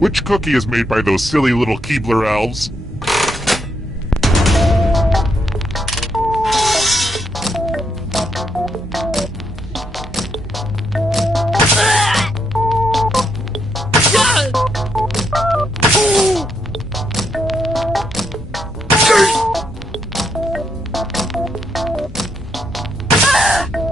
Which cookie is made by those silly little Keebler elves?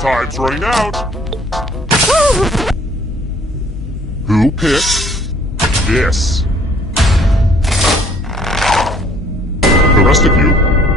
Time's running out. Who picked this? The rest of you,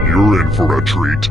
you're in for a treat.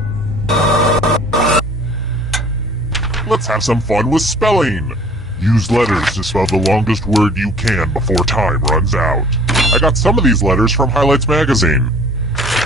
Let's have some fun with spelling. Use letters to spell the longest word you can before time runs out. I got some of these letters from Highlights magazine.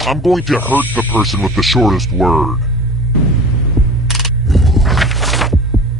I'm going to hurt the person with the shortest word.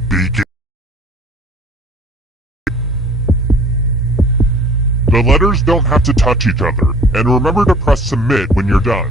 Begin. The letters don't have to touch each other, and remember to press submit when you're done.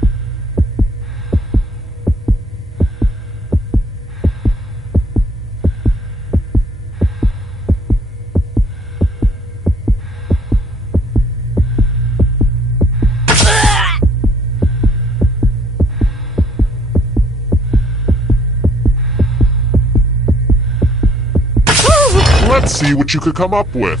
Let's see what you could come up with.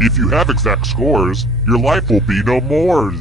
If you have exact scores, your life will be no more.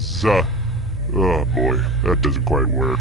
Oh boy, that doesn't quite work.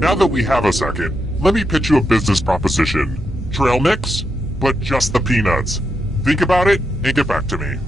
Now that we have a second, let me pitch you a business proposition. Trail mix? But just the peanuts. Think about it and get back to me.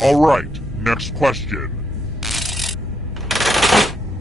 Alright, next question.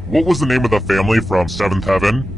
What was the name of the family from Seventh Heaven?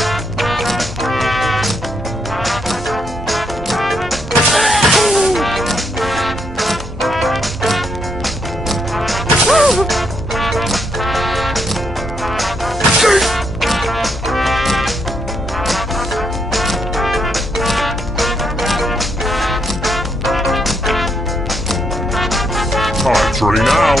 Time's running out.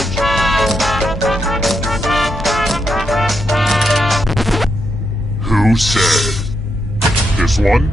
Who said? This one?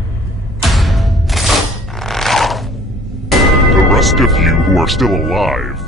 The rest of you who are still alive,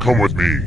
come with me.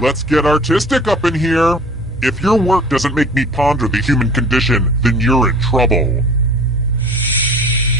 Let's get artistic up in here. If your work doesn't make me ponder the human condition, then you're in trouble.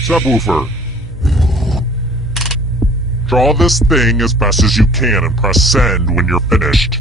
Subwoofer. Draw this thing as best as you can and press send when you're finished.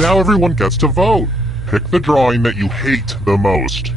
Now everyone gets to vote. Pick the drawing that you hate the most.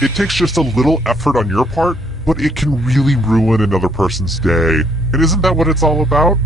It takes just a little effort on your part, but it can really ruin another person's day. And isn't that what it's all about?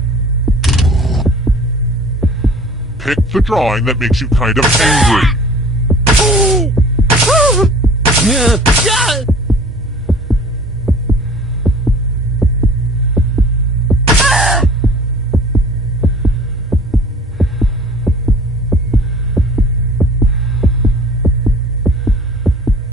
Pick the drawing that makes you kind of angry.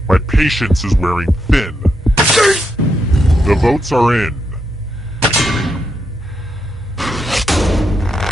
My patience is wearing thin. The votes are in.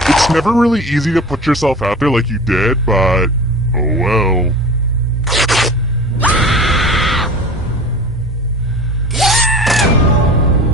It's never really easy to put yourself out there like you did, but oh well.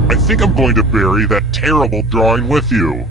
I think I'm going to bury that terrible drawing with you.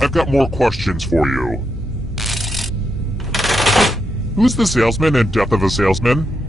I've got more questions for you. Who's the salesman in Death of a Salesman?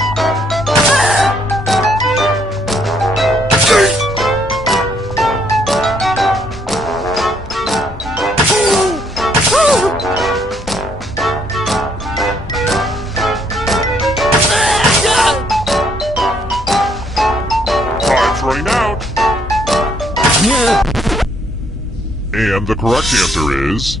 And the correct answer is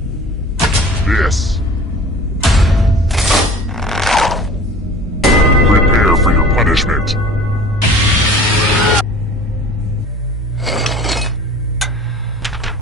this. Prepare for your punishment.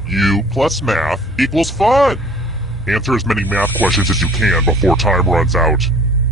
U plus math equals fun. Answer as many math questions as you can before time runs out.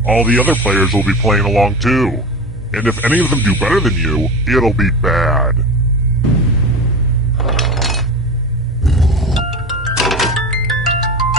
All the other players will be playing along too. And if any of them do better than you, it'll be bad.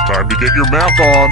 Time to get your math on.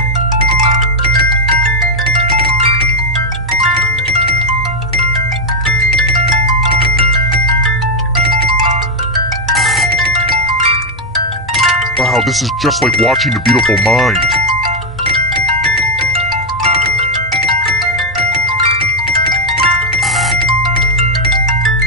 Wow, this is just like watching A Beautiful Mind.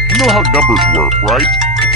You know how numbers work, right?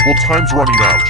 Well, time's running out.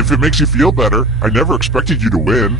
If it makes you feel better, I never expected you to win.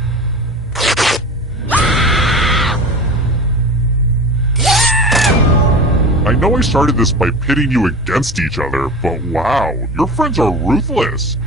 I know I started this by pitting you against each other, but wow, your friends are ruthless.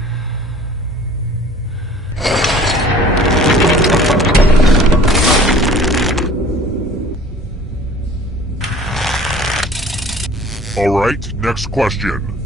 Alright, next question.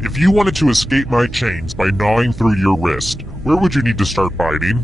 If you wanted to escape my chains by gnawing through your wrist, where would you need to start biting?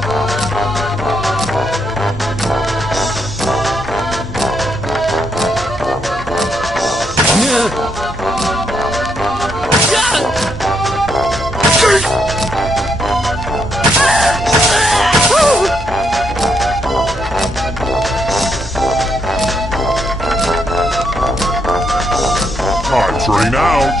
Time's running out.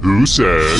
Who said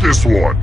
this one?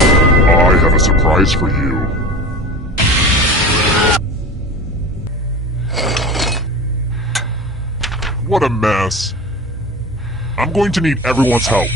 I have a surprise for you. What a mess. I'm going to need everyone's help.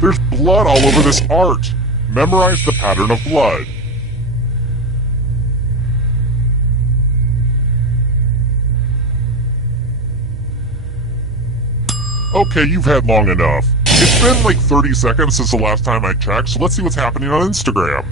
There's blood all over this art. Memorize the pattern of blood. Okay, you've had long enough. It's been like 30 seconds since the last time I checked, so let's see what's happening on Instagram.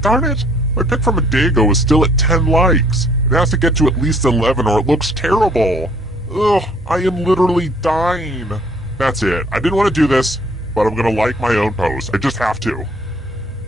Darn it! My pic from a day ago is still at 10 likes. It has to get to at least 11 or it looks terrible. Ugh, I am literally dying. That's it. I didn't want to do this, but I'm gonna like my own post. I just have to.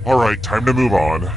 Alright, time to move on.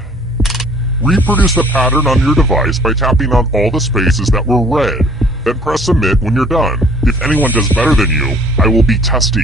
Reproduce the pattern on your device by tapping on all the spaces that were red. Then press submit when you're done. If anyone does better than you, I will be testy.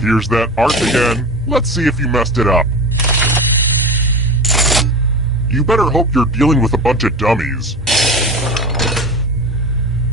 Here's that art again. Let's see if you messed it up. You better hope you're dealing with a bunch of dummies.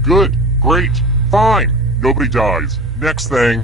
Good, great, fine. Nobody dies. Next thing.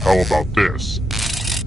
How about this?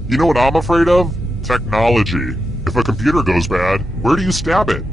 You know what I'm afraid of? Technology. If a computer goes bad, where do you stab it?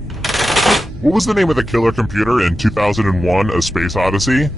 What was the name of the killer computer in 2001: A Space Odyssey?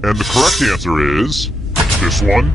And the correct answer is this one.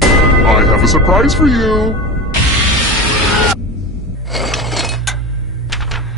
I have a surprise for you.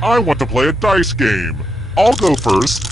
I want to play a dice game. I'll go first.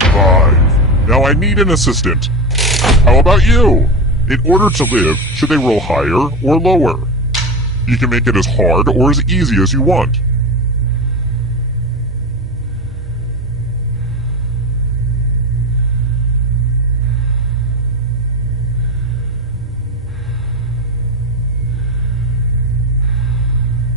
5. Now I need an assistant. How about you? In order to live, should they roll higher or lower? You can make it as hard or as easy as you want.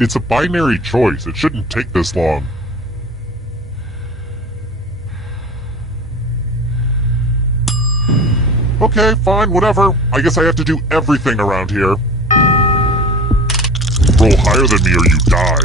It's a binary choice. It shouldn't take this long. Okay, fine, whatever. I guess I have to do everything around here. Roll higher than me or you die.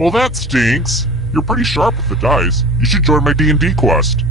Well, that stinks. You're pretty sharp with the dice. You should join my D&D quest.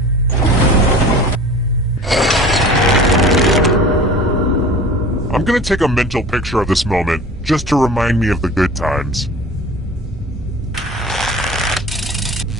I'm gonna take a mental picture of this moment, just to remind me of the good times.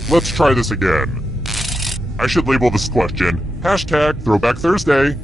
Let's try this again. I should label this question, #ThrowbackThursday.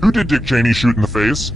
Who did Dick Cheney shoot in the face?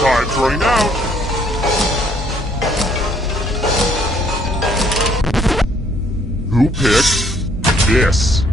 Time's running out. Who picked this?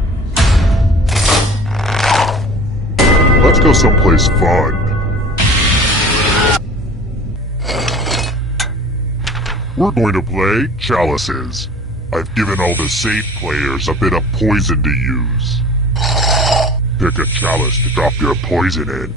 Let's go someplace fun. We're going to play Chalices. I've given all the safe players a bit of poison to use. Pick a chalice to drop your poison in.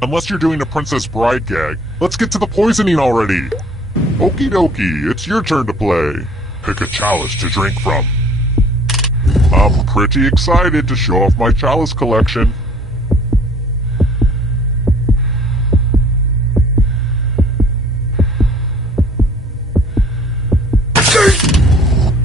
Unless you're doing a Princess Bride gag, let's get to the poisoning already! Okie dokie, it's your turn to play. Pick a chalice to drink from. I'm pretty excited to show off my chalice collection.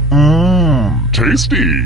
Mmm, tasty!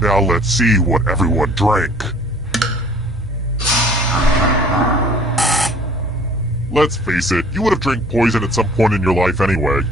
Now let's see what everyone drank. Let's face it, you would have drank poison at some point in your life anyway.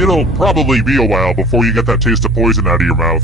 It'll probably be a while before you get that taste of poison out of your mouth.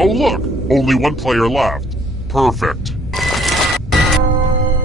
Oh look! Only one player left. Perfect.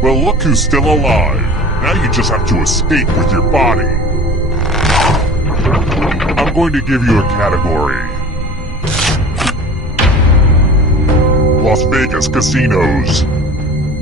Well, look who's still alive. Now you just have to escape with your body. I'm going to give you a category. Las Vegas casinos.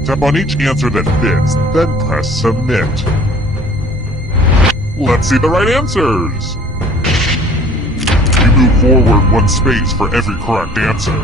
Tap on each answer that fits, then press submit. Let's see the right answers. You move forward one space for every correct answer.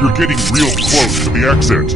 You're getting real close to the exit.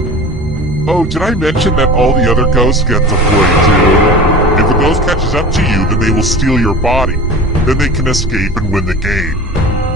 Oh, did I mention that all the other ghosts get to play too? If a ghost catches up to you, then they will steal your body. Then they can escape and win the game.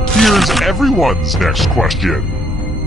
Here's everyone's next question.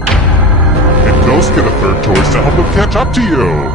And ghosts get a third choice to help them catch up to you.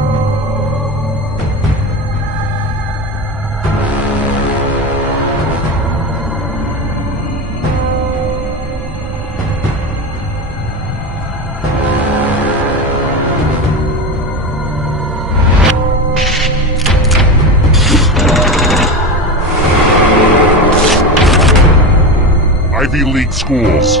Ivy League schools.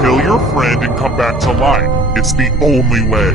Kill your friend and come back to life. It's the only way.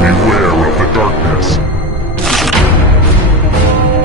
Beware of the darkness.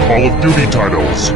Call of Duty titles.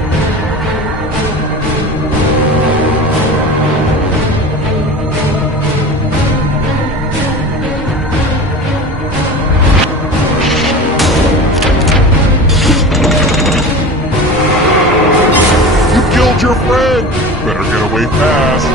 You killed your friend! Better get away fast.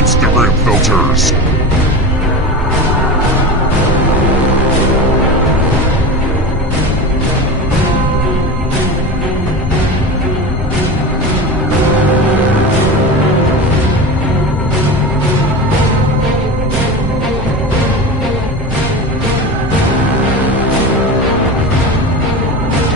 Instagram filters.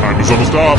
Time is almost up.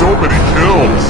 So many kills!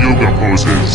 Yoga poses.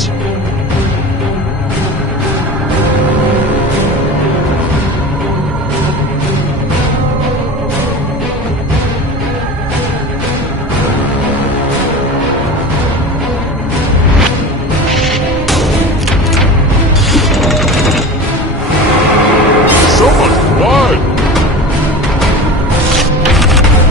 So much blood!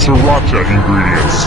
Sriracha ingredients.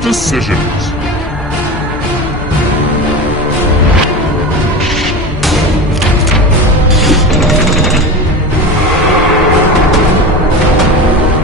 Decisions.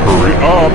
Hurry up.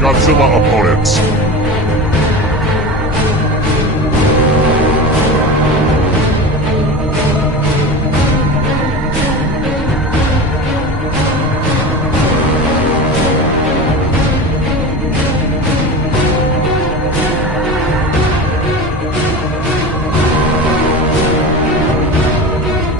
Godzilla opponents.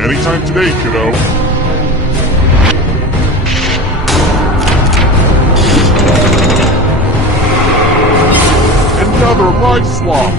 Anytime today, kiddo. Another life swap.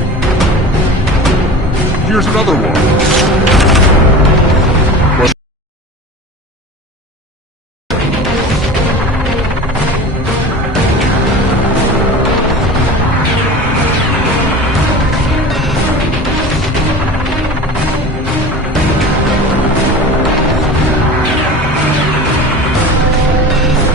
Here's another one.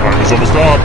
Time is almost up.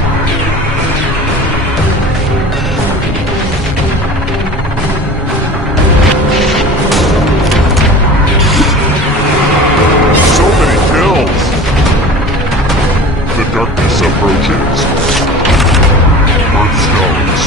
So many kills. The darkness approaches. Earthstones.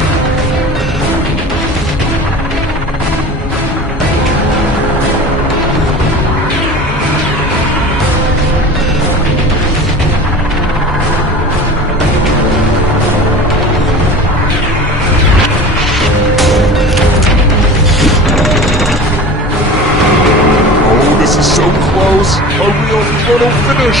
This is so close! A real photo finish!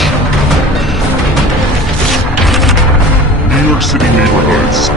New York City neighborhoods.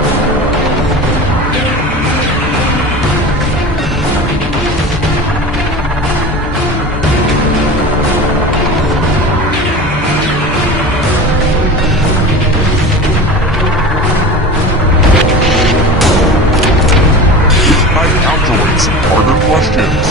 Time out to wait some harder questions.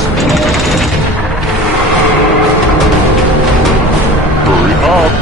Hurry up!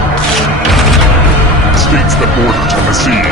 States that border Tennessee.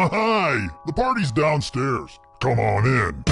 Hi! The party's downstairs. Come on in.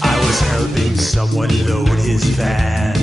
I was helping someone load his van.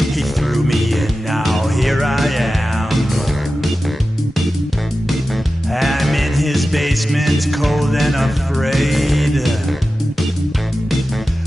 He threw me in, now here I am. I'm in his basement, cold and afraid,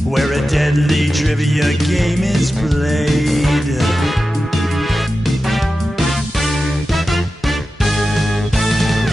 where a deadly trivia game is played.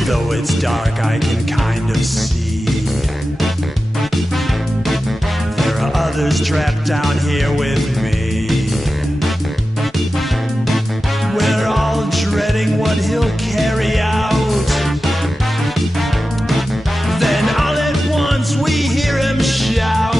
Though it's dark, I can kind of see there are others trapped down here with me. We're all dreading what he'll carry out. Then all at once we hear him shout,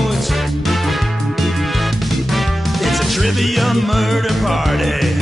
it's a trivia murder party,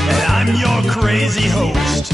and I'm your crazy host.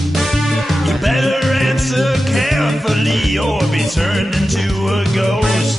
You better answer carefully or be turned into a ghost.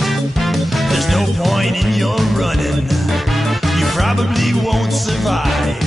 There's no point in your running, you probably won't survive.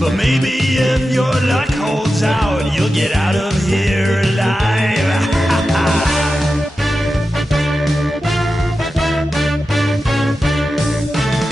But maybe if your luck holds out, you'll get out of here alive.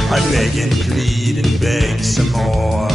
I beg and plead and beg some more,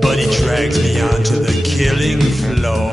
but he drags me onto the killing floor.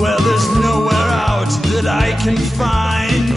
Well, there's nowhere out that I can find,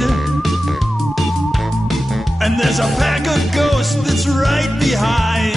and there's a pack of ghosts that's right behind.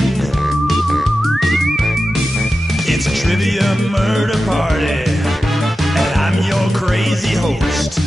It's a trivia murder party, and I'm your crazy host.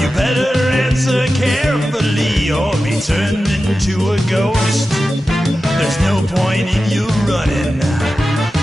You better answer carefully or be turned into a ghost. There's no point in you running,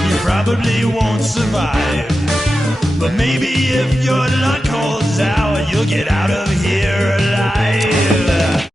you probably won't survive. But maybe if your luck holds out, you'll get out of here alive.